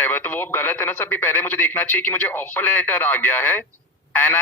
एवर, तो वो गलत है ना सर? पहले मुझे देखना चाहिए कि मुझे ऑफर लेटर आ गया है and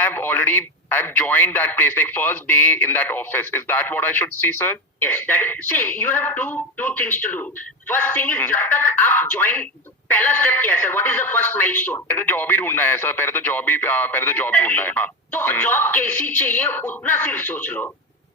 I have joined that place, like first day in that office. Is that what I should see, sir? Yes, that is. See, you have two things to do. First thing is जब तक आप join, पहला step क्या है sir? What is the first milestone? पहले तो जॉब ही ढूंढना है सर, पहले तो जॉब ढूंढना है। हाँ, तो जॉब कैसी चाहिए उतना सिर्फ सोच लो,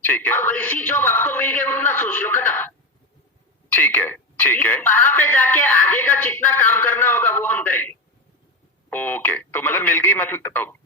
ठीक है, और वैसी जॉब आपको मिल गई उतना सोच लो, खत्म। ठीक है, ठीक है। वहां पे जाके आगे का जितना काम करना होगा वो हम करेंगे। ओके, तो मतलब मिल गई मतलब,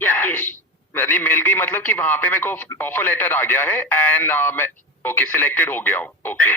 या प्लीज मिल गई मतलब कि वहां पे मेरे को ऑफर लेटर आ गया है एंड मैं ओके सिलेक्टेड हो गया हूँ। ओके,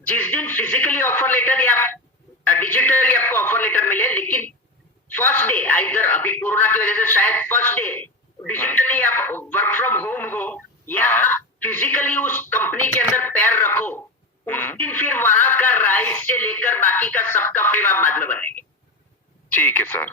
जिस दिन फिजिकली ऑफर लेटर या डिजिटली आपको ऑफर लेटर मिले, लेकिन फर्स्ट डे आइदर अभी कोरोना की वजह से शायद फर्स्ट डे डिजिटली आप वर्क फ्रॉम होम हो या फिजिकली उस कंपनी के अंदर पैर रखो, उस दिन फिर वहां का राइस से लेकर बाकी का सबका फ्रेम आप बाद में बनाएंगे। ठीक है सर।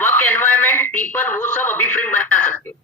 वर्क एनवायरमेंट, पीपल, वो सब अभी फ्रेम बना सकते हो।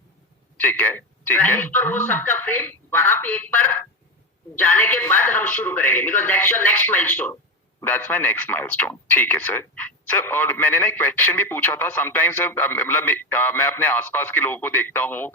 ठीक है, ठीक है। और वो सबका फ्रेम वहां पे एक बार जाने के बाद हम शुरू करेंगे, because that's your next milestone. That's my next milestone. ठीक है सर। सर और मैंने ना एक क्वेश्चन भी पूछा था, समटाइम्स मतलब मैं अपने आसपास के लोगों को देखता हूँ,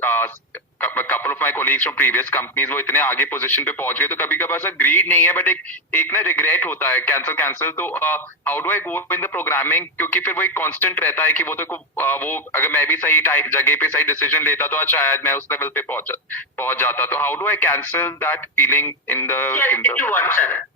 couple of my colleagues from previous companies, वो इतने आगे पोजीशन पे पहुंच गए, तो कभी कभार सर ग्रीड नहीं है बट एक ना रिग्रेट होता है, कैंसिल। तो how do I go in the programming, क्योंकि फिर वो एक कांस्टेंट रहता है कि वो अगर मैं भी सही जगह पे सही डिसीजन लेता तो आज शायद मैं उस लेवल पे पहुंच जाता, तो how do I cancel that feeling in the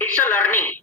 it's a learning.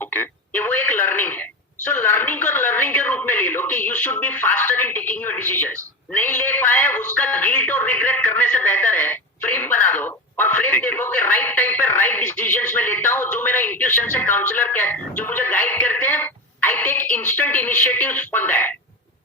Okay, ये वो एक लर्निंग है। सो लर्निंग को लर्निंग के रूप में ले लो कि you should be faster in taking your decisions. नहीं ले पाए उसका गिल्ट और रिग्रेट करने से बेहतर है फ्रेम बना दो और फ्रेम देखो कि राइट टाइम पे राइट डिसीजंस में लेता हूँ, जो मेरा इंट्यूशन से काउंसलर जो मुझे गाइड करते हैं, I take instant initiatives on that.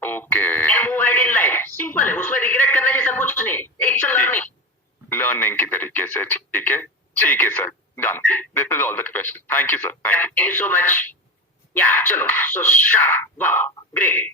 Okay, and move ahead in life. Simple है, उसमें रिग्रेट करने जैसा कुछ नहीं, इट्स अ लर्निंग की तरीके से। ठीक है sir, done. This is all the question. Thank you sir. Thank you so much. या चलो, सो शार्प, वाह, ग्रेट।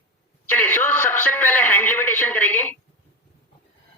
चलिए, सो सबसे पहले हैंड लिमिटेशन करेंगे।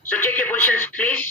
So take your positions please.